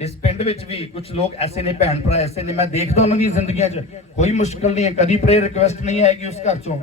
इस पिंड विच भी कुछ लोग ऐसे ने, भैन भरा ऐसे ने, मैं देखता उन्होंने जिंदगियां च कोई मुश्किल नहीं है, कभी प्रेयर रिक्वेस्ट नहीं आएगी उस घर चों,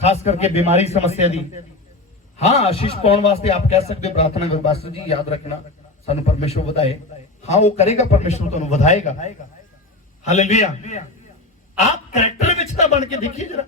खास करके बीमारी समस्या दी। हाँ आशीष पाने वास्ते आप कह सकते हो प्रार्थना करो, बस जी याद रखना सानू परमेश्वर बताए। हाँ वो करेगा, परमेश्वर तुहानू वधाएगा। हालेलुया। आप कैरेक्टर विच तां बन के देखिए जरा,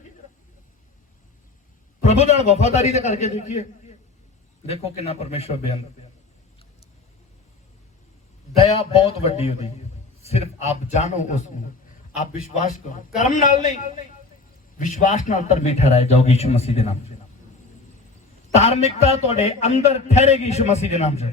प्रभु नाल वफादारी ते करके देखिए, देखो कितना परमेश्वर बेअंत। दया बहुत वड्डी होती, सिर्फ आप जानो उसको, आप विश्वास करो, कर्म नाल नहीं विश्वास नाल धर्मी ठहराए जाओगे यीशु मसीह के नाम से। धार्मिकता तुहाडे अंदर ठहरेगी यीशु मसीह के नाम से।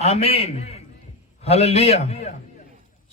आमीन। हालेलुया।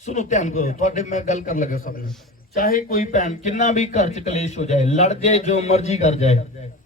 सुनो ध्यान करो, तुहाडे मैं गल कर लगा समझ, चाहे कोई भैन कितना भी घर च कलेश हो जाए, लड़ जाए, जो मर्जी कर जाए,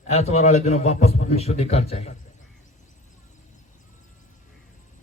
ऐतवार वाले दिन वापस परमेश्वर के घर जाए,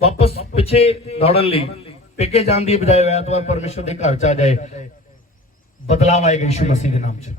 वापस पिछे दौड़न ली पेके जाने की बजाय ऐतवार परमेश्वर के घर च आ जाए, बदलाव आएगा यीशु मसीह के नाम से,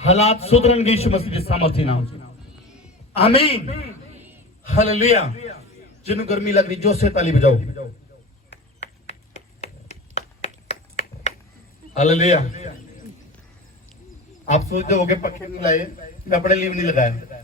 हालात सुधरनगे यीशु मसीह के सामर्थ्य नाम से। आमीन। हालेलुया। जिन्हों गर्मी लग रही जोर से ताली बजाओ। हालेलुया। आप सोचते हो पक्के नहीं लाए, मैं अपने लिए नहीं लगाया,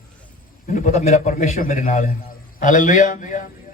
मुझे पता मेरा परमेश्वर मेरे नाल है। हालेलुया।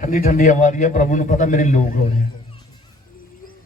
ठंडी ठंडी हवा आ रही है, प्रभु ने पता मेरे लोग हो रहे हैं,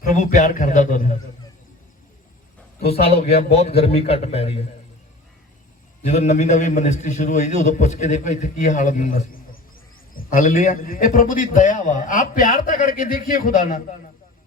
प्रभु प्यार करता। तो 2 साल हो गया, बहुत गर्मी घट पै रही है। जो नवी नवी मिनिस्ट्री शुरू हुई थी उदों पुछ के देखो इतने की हालत मिलता। हालेलुया। ये प्रभु की दया वा, आप प्यार तो करके देखिए खुदा ना।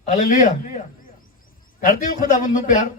हालेलुया। करते हो खुदा बंदू प्यार?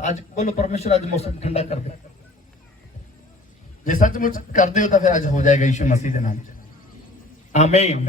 आज बोलो परमेश्वर आज मौसम ठंडा कर दे, जे सचमुच करते हो तो फिर आज हो जाएगा यीशु मसीह के नाम से। आमीन।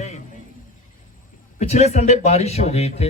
पिछले संडे बारिश हो गई थे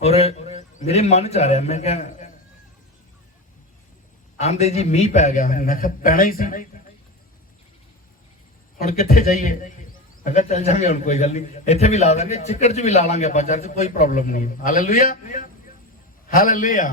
और मेरे मन च आ रहा, मैं क्या ਆਂਦੇ ਜੀ ਮੀਂਹ ਪੈ ਗਿਆ। ਮੈਂ ਕਿਹਾ ਪੈਣਾ ਹੀ ਸੀ, ਹੁਣ ਕਿੱਥੇ ਜਾਈਏ? ਮੈਂ ਕਿਹਾ ਚੱਲ ਜਾਾਂਗੇ, ਹੁਣ ਕੋਈ ਗੱਲ ਨਹੀਂ, ਇੱਥੇ ਵੀ ਲਾ ਦਾਂਗੇ, ਚਿੱਕੜ 'ਚ ਵੀ ਲਾ ਲਾਂਗੇ ਆਪਾਂ ਚਰਚ, ਕੋਈ प्रॉब्लम नहीं है। Hallelujah hallelujah.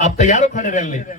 आप तैयार हो खड़े रहने लिए?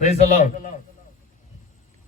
Praise the Lord.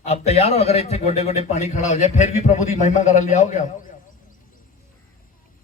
आप तैयार हो? अगर इतने गोडे गोडे पानी खड़ा हो जाए फिर भी प्रभु की महिमा कर ले आओगे आप?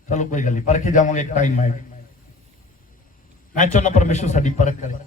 चलो कोई गल नहीं, परखे जावांगे एक टाइम में। मैं चाहना परमेश्वर साडी परख करे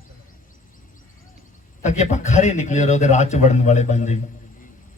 ताकि आप खरे निकले और राह च वड़न वाले बन जाइए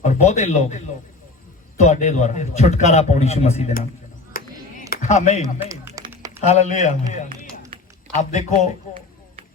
और बहुते लोग तुहाडे द्वारा छुटकारा पाउणी यीशु मसीह दे नाम। आमीन हालेलुया। आप देखो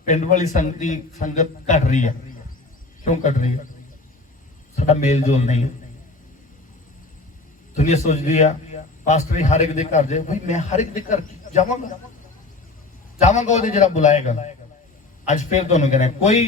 पिंड वाली संगत घट रही है। क्यों घट रही है? साडा मेल जोल नहीं है। दुनिया सोचती है पास्टर हर एक दे घर जाए, भाई मैं हर एक दे घर जावांगा ਉਹਦੇ ਜਿਹੜਾ ਬੁਲਾਏਗਾ। ਅੱਜ ਫਿਰ ਤੁਹਾਨੂੰ ਕਹਿੰਦਾ ਕੋਈ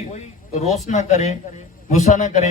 ਰੋਸ ਨਾ ਕਰੇ, ਗੁੱਸਾ ਨਾ ਕਰੇ,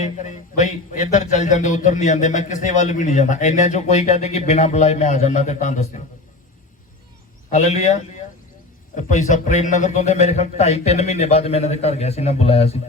ਬਈ ਇੱਧਰ ਚੱਲ ਜਾਂਦੇ ਉੱਧਰ ਨਹੀਂ ਆਉਂਦੇ, ਮੈਂ ਕਿਸੇ ਵੱਲ ਵੀ ਨਹੀਂ ਜਾਂਦਾ। ਇੰਨੇ ਚੋਂ ਕੋਈ ਕਹਦੇ ਕਿ ਬਿਨਾਂ ਬੁਲਾਏ ਮੈਂ ਆ ਜਾਂਦਾ ਤੇ ਤਾਂ ਦੱਸਿਓ। ਹਾਲੇਲੂਇਆ। ਭਾਈ ਸਾਹਿਬ ਪ੍ਰੇਮ ਨਗਰ ਤੋਂ ਮੇਰੇ ਖਿਆਲ 2.5-3 ਮਹੀਨੇ ਬਾਅਦ ਮੈਂ ਇਹਨਾਂ ਦੇ ਘਰ ਗਿਆ ਸੀ ਨਾ, ਬੁਲਾਇਆ ਸੀ।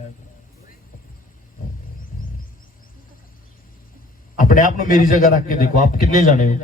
अपने आप मेरी जगह रख के देखो, आप कितने जाने हो।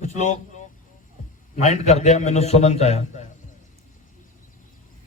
कुछ लोग माइंड करते हैं, मैंने सुनन चाया।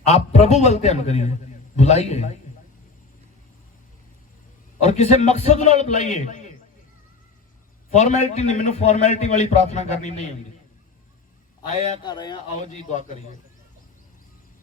आप प्रभु वाल ध्यान करिए, बुलाइए और किसी मकसद नाल बुलाइए। फॉर्मेलिटी नहीं, मैंने फॉर्मेलिटी वाली प्रार्थना करनी नहीं होंगी। आया कर रहे हैं, आओ जी दुआ करिए,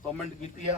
कमेंट की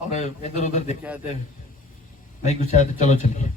और इधर उधर देखा नहीं कुछ है तो चलो चलिए।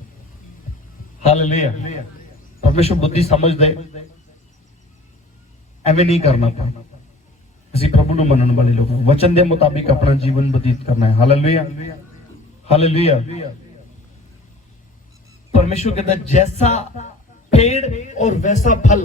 हालेलुया। परमेश्वर बुद्धि समझ दे, एवं नहीं करना पा। ਅਸੀਂ ਪ੍ਰਭੂ ਨੂੰ ਮੰਨਣ ਵਾਲੇ ਲੋਕ ਹਾਂ, ਵਚਨ ਦੇ ਮੁਤਾਬਿਕ ਆਪਣਾ ਜੀਵਨ ਬਤੀਤ ਕਰਨਾ ਹੈ। Hallelujah hallelujah. परमेश्वर कहता है जैसा पेड़ और वैसा फल,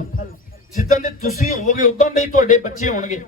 जिद्दां दे तुसी होवोगे उदां दे ही तुहाडे बच्चे होणगे।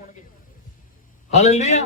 हालेलुया।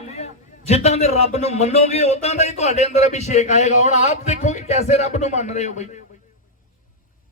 जिद्दां दे रब नूं मन्नोगे उदां दा ही तुहाडे अंदर अभिषेक आएगा। हुण आप देखोगे कैसे रब नूं मान रहे हो। भाई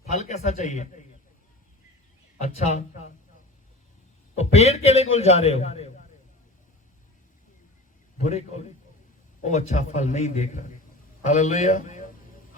फल कैसा चाहिए? अच्छा, तो पेड़ केले कोल जा रहे हो, बुरे को वो अच्छा फल नहीं देख रहा। Hallelujah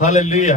hallelujah.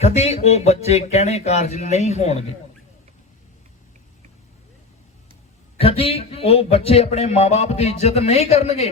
कदी वो बच्चे कहने कारज नहीं होणगे, कदी वो बच्चे अपने मां बाप की इज्जत नहीं करनगे।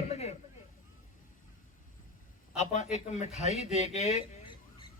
ਆਪਾਂ ਇੱਕ ਮਿਠਾਈ ਦੇ ਕੇ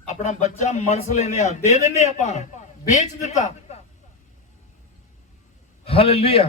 ਆਪਣਾ ਬੱਚਾ ਮਨਸ ਲੈਨੇ ਆ, ਦੇ ਦਿੰਨੇ ਆਪਾਂ, ਵੇਚ ਦਿੱਤਾ। हालेलुया।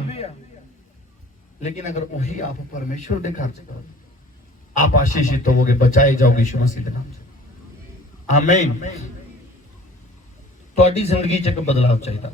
लेकिन अगर वही आप परमेश्वर के घर करो, आप आशीषित होवोगे, बचाए जाओगे यीशु मसीह के नाम से। आमीन। ਤੁਹਾਡੀ ਜ਼ਿੰਦਗੀ 'ਚ ਇੱਕ ਬਦਲਾਅ ਚਾਹੀਦਾ,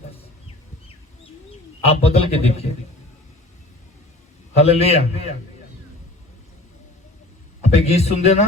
आप बदल के देखिए। हालेलुया। आपे गीत सुनते ना,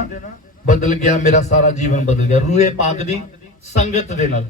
बदल गया मेरा सारा जीवन, बदल गया रूहे पाक दी संगत दे नाल।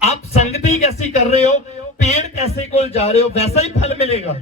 आप संगति कैसी कर रहे हो, पेड़ कैसे कोल जा रहे हो, वैसा ही फल मिलेगा।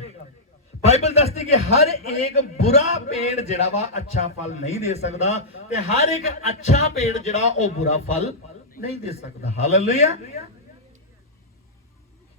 बाइबल दसदी कि हर एक बुरा पेड़ जिहड़ा वा अच्छा फल नहीं दे सकता, ते हर एक अच्छा पेड़ जिहड़ा ओ बुरा फल नहीं दे सकता। हालेलुया।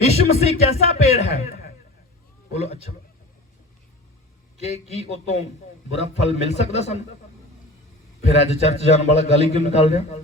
यीशु मसीह कैसा पेड़ है? बोलो अच्छा, कि उतों बुरा फल मिल सकता सन? फिर आज चर्च जाने वाला गाली क्यों निकाल रहा?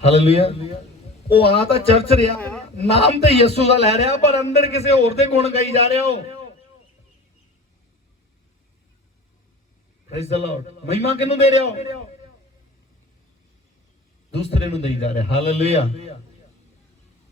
हालेलुया। वो आ तो चर्च रहा, नाम तो यीशु का लै रहा, पर अंदर किसी होर दे गुण गाई जा रहा हो। Praise the Lord. महिमा किन्नू दे रहे हो? दूसरे नू दे जा रहे। हालेलुया।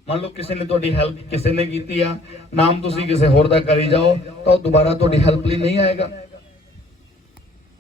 मान लो किसी ने तुहाडी हेल्प किसी ने कीती आ, नाम तुसी किसी होर दा करी जाओ तो दोबारा तुहाडी हेल्प लई नहीं आएगा।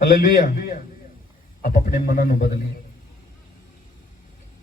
हालेलुया। आप अपने मन नू बदलिए,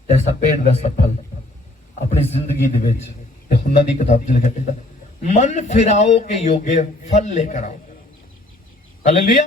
जैसा पेड़ वैसा फल अपनी जिंदगी दे विच। यूहन्ना दी किताब च लिखा है, मन फिराओ के योग्य फल लेकर आओ। हालेलुया।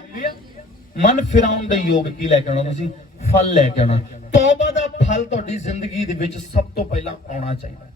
मन फिराउण दे योग की लेके आना, तुसी फल लेके आना। तौबा दा फल तुहाडी जिंदगी दे विच सब तो पहला आना चाहिए।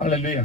हालेलुया।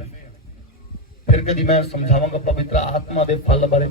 फिर कदी मैं समझावांगा पवित्र आत्मा दे फल बारे।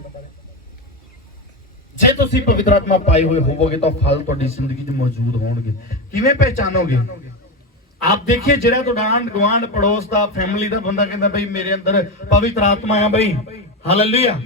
जे तुसी पवित्र आत्मा पाए हुए होवोगे तो फल तुहाडी जिंदगी च मौजूद होणगे। किवें पहचानोगे? ਆਪ ਦੇਖੀਏ ਜਿਹੜਾ ਤੁਹਾਡਾ ਆਂਢ ਗੁਆਂਢ ਪੜੋਸ ਦਾ ਫੈਮਿਲੀ ਦਾ ਬੰਦਾ ਕਹਿੰਦਾ ਬਈ ਮੇਰੇ ਅੰਦਰ ਪਵਿੱਤਰ ਆਤਮਾ ਆ ਬਈ, ਹਾਲੇਲੂਇਆ,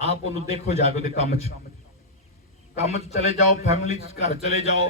ਆਪ ਉਹਨੂੰ ਦੇਖੋ ਜਾ ਕੇ ਉਹਦੇ ਕੰਮ 'ਚ ਚਲੇ ਜਾਓ, ਫੈਮਿਲੀ 'ਚ ਘਰ ਚਲੇ ਜਾਓ,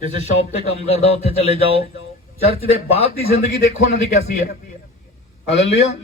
ਕਿਸੇ ਸ਼ਾਪ ਤੇ ਕੰਮ ਕਰਦਾ ਉੱਥੇ ਚਲੇ ਜਾਓ, ਚਰਚ ਦੇ ਬਾਅਦ ਦੀ ਜ਼ਿੰਦਗੀ ਦੇਖੋ ਉਹਨਾਂ ਦੀ ਕੈਸੀ ਹੈ, ਹਾਲੇਲੂਇਆ।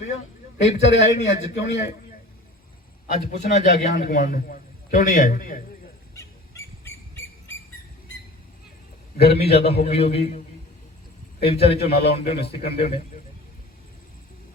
ਕਈ ਵਿਚਾਰੇ ਆਏ ਨਹੀਂ ਅੱਜ, ਕਿਉਂ ਨਹੀਂ ਆਏ? ਅੱਜ ਪੁੱਛਣਾ ਜਾ ਕੇ ਆਂਢ ਗੁਆਂਢ ਨੂੰ ਕਿਉਂ ਨਹੀਂ ਆਏ? गर्मी ज्यादा होगी कई बेचारे झोना लाउंदे होने, सिकंदे होने,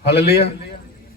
हालेलुया।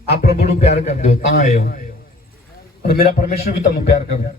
आप प्रभु को प्यार करते हो तां आए हो, और मेरा परमेश्वर भी तुहानू प्यार करदा।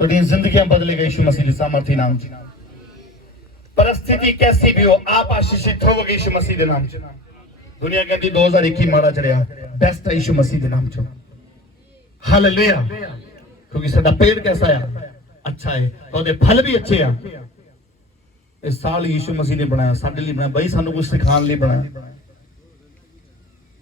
तुहाडी जिंदगियां बदलेगा यीशु मसीह के सामर्थी नाम च। परिस्थिति कैसी भी हो, आप आशीषित होवोगे यीशु मसीह के नाम च। दुनिया कहती 2021 माड़ा चढ़िया, बेस्ट है यीशु मसीह के नाम च, हालेलुया। क्योंकि साडा पेड़ कैसा है? अच्छा है, तो फल भी अच्छे हैं। इस साल यीशु मसीह ने बनाया, साडे लिए बनाया बई, सानू कुछ सिखाने लिए बनाया।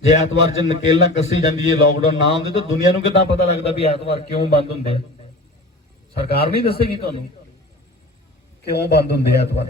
जे ऐतवार च नकेलना कसी जांदी है, लॉकडाउन ना होंदे तो दुनिया नू किदां पता लगदा भी ऐतवार क्यों बंद हुंदे? सरकार नहीं दसेगी तुहानू क्यों बंद हुंदे ऐतवार।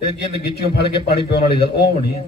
ते जिंद गिच्चियों फड़ के पानी पियोण वाली गल ओह होनी है,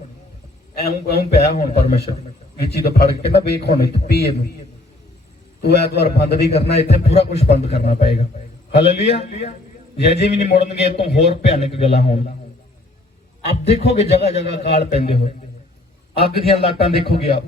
ऐं पिया हुण परमेश्वर गिच्ची तो फड़ के कहंदा वेख हुण इत्थे पी इहनू, तू ऐतवार बंद नहीं करना, इत्थे पूरा कुछ बंद करना पएगा, हालेलुया। जे भी नहीं मुड़नगे तो होर भयानक गल्लां होण। आप देखोगे जगह जगह काल पैंदे होए, अग दीयां लाटां देखोगे, आप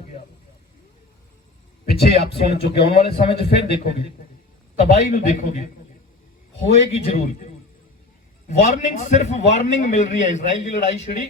पिछे आप सुन चुके, आने वाले समय च फिर देखोगे, तबाही नूं देखोगे, होएगी जरूर। वार्निंग, सिर्फ वार्निंग मिल रही है, इजराइल की लड़ाई छिड़ी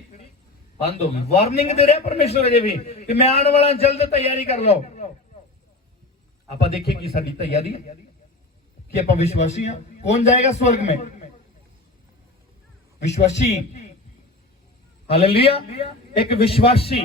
बंद होगी, वार्निंग दे रहा परमेश्वर अजे भी कि मैं आने वाला, जल्द तैयारी कर लो। आप देखिए कि साडी तैयारी कि आप विश्वासी हैं। कौन जाएगा स्वर्ग में? विश्वासी, हालेलुया। एक विश्वासी,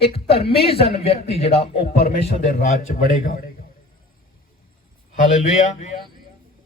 एक धर्मी जन व्यक्ति जिहड़ा वो परमेश्वर दे राज च बढ़ेगा, हालेलुया।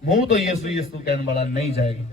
मुंह तो यीशु यीशु कहने वाला नहीं जाएगा,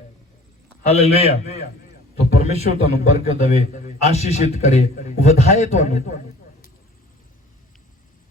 हालेलुया। तो परमेश्वर तुहानू बरकत देवे, आशीषित करे, वधाए तुहानू।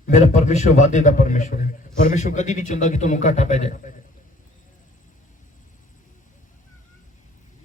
मेरा परमेश्वर वादे दा परमेश्वर है। परमेश्वर कदी नहीं चाहता कि तुहानू घाटा पै जाए।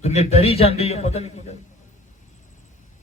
दुनिया डरी जाती है, पता नहीं क्यों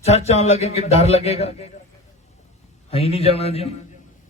चर्च आने लगे कि डर लगेगा, ही नहीं जाना जी,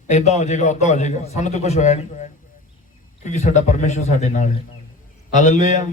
ऐदा हो जाएगा उदा हो जाएगा। सानू तो कुछ होया नहीं क्योंकि साडा परमेश्वर साडे नाल है, हालेलुया।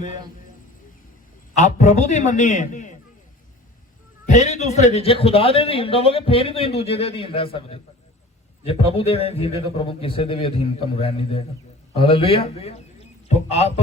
आप प्रभु दी मन्निए फिर ही दूसरे दी, जे खुदा दे अधीन रहोगे फिर ही तुसीं दूजे दे अधीन रह सकदे। जे प्रभु दे अधीन दे तो प्रभु किसी दे भी अधीन तुहानू रहन नहीं देगा, हालेलुया। तो आप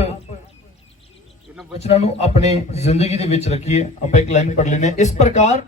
वचनों को अपनी जिंदगी दे विच रखिए। आप एक लाइन पढ़ लेने, इस प्रकार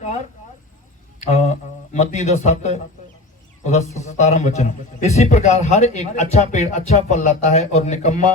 मत्ती 7:17 वचन, इसी प्रकार हर एक अच्छा पेड़ अच्छा फल लाता है और निकम्मा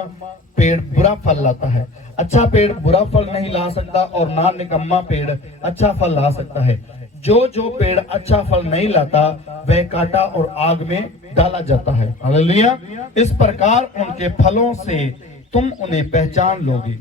पेड़ बुरा फल लाता है। अच्छा पेड़ बुरा फल नहीं ला सकता और ना निकम्मा पेड़ अच्छा फल ला सकता है। जो पेड़ अच्छा फल नहीं लाता वह काटा और आग में डाला जाता है, हालेलुया। इस प्रकार उनके फलों से तुम उन्हें पहचान लोगे।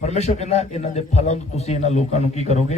परमेश्वर कहना इन्हां दे फलों तो तुसीं इन्हां लोकां नूं की करोगे?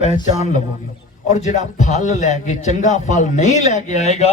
पहचान लवोगे। और जिहड़ा फल लैके चंगा फल नहीं लैके आएगा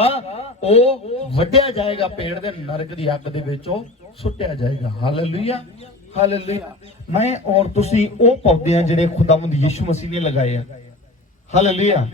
वो वड्ढिया जाएगा, पेड़ दे नरक दी अग दे विच सुट्टिया जाएगा, हालेलुया, हालेलुया। मैं और तुसीं ओ पौधे हैं जिहड़े खुदावंद यीशु मसीह ने लगाए हैं, हालेलुया,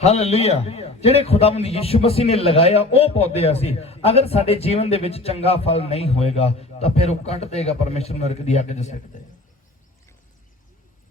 हालेलुया। जिहड़े खुदावंद यीशु मसीह ने लगाया वो पौधे असीं। अगर साडे जीवन दे विच चंगा फल नहीं होएगा तो फिर वो कट देगा परमेश्वर नरक दी अग च सिट देगा।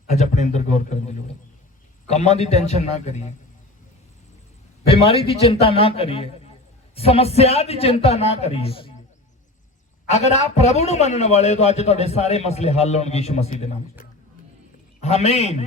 अज अपने अंदर गौर करने की लोड़ है। कमां दी टेंशन ना करिए, बीमारी की चिंता ना करिए, समस्या की चिंता ना करिए। अगर आप प्रभु नूं मनने वाले हो तो अज तुहाडे सारे मसले हल होणगे यीशु मसीह दे नाम च, आमीन।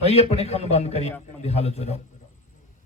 भाई अपने कान बंद करिए, अपनी हालत हो जाओ।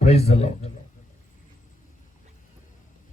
Praise the Lord.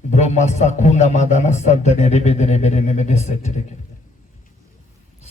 ब्रह्मासा खूंदा मादाना सदने रिबेदने मेरे ने मेरे से चलेगे।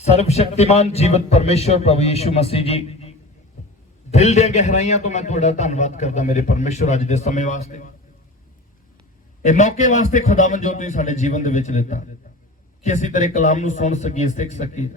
सर्वशक्तिमान जीवित परमेश्वर प्रभु यीशु मसीह जी, दिल दे गहराइयां तो मैं थोड़ा धन्यवाद करता मेरे परमेश्वर अज दे समय वास्ते, ए मौके वास्ते खुदावन जो तुसीं साडे जीवन दे विच दित्ता कि असीं तेरे कलाम नूं सुन सकीए, सीख सकीए।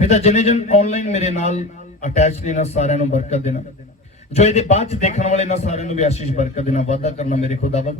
पिता जिन्ने जन ऑनलाइन मेरे नाल अटैच ने, इन्हां सारिआं नूं बरकत देना, जो इहदे बाद च देखण वाले इन्हां सारिआं नूं भी आशीष बरकत देना, वादा करना मेरे खुदावन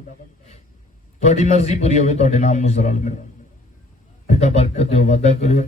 तुहाडी मर्जी पूरी होवे, तुहाडे नाम नूं जलाल मिले। पिता बरकत दियो वादा करो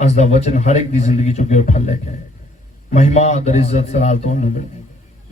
अज दा वचन हर एक दी जिंदगी चो गिर फल लेके आए महिमा आदर इज्जत सलाल तो मिले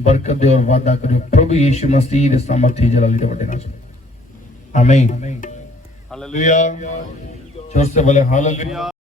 बरकत दियो और वादा करो प्रभु यीशु मसीह दे सामर्थी जलाली दे वडे नाम आमीन हालेलुया जोर से बोले हालेलुया।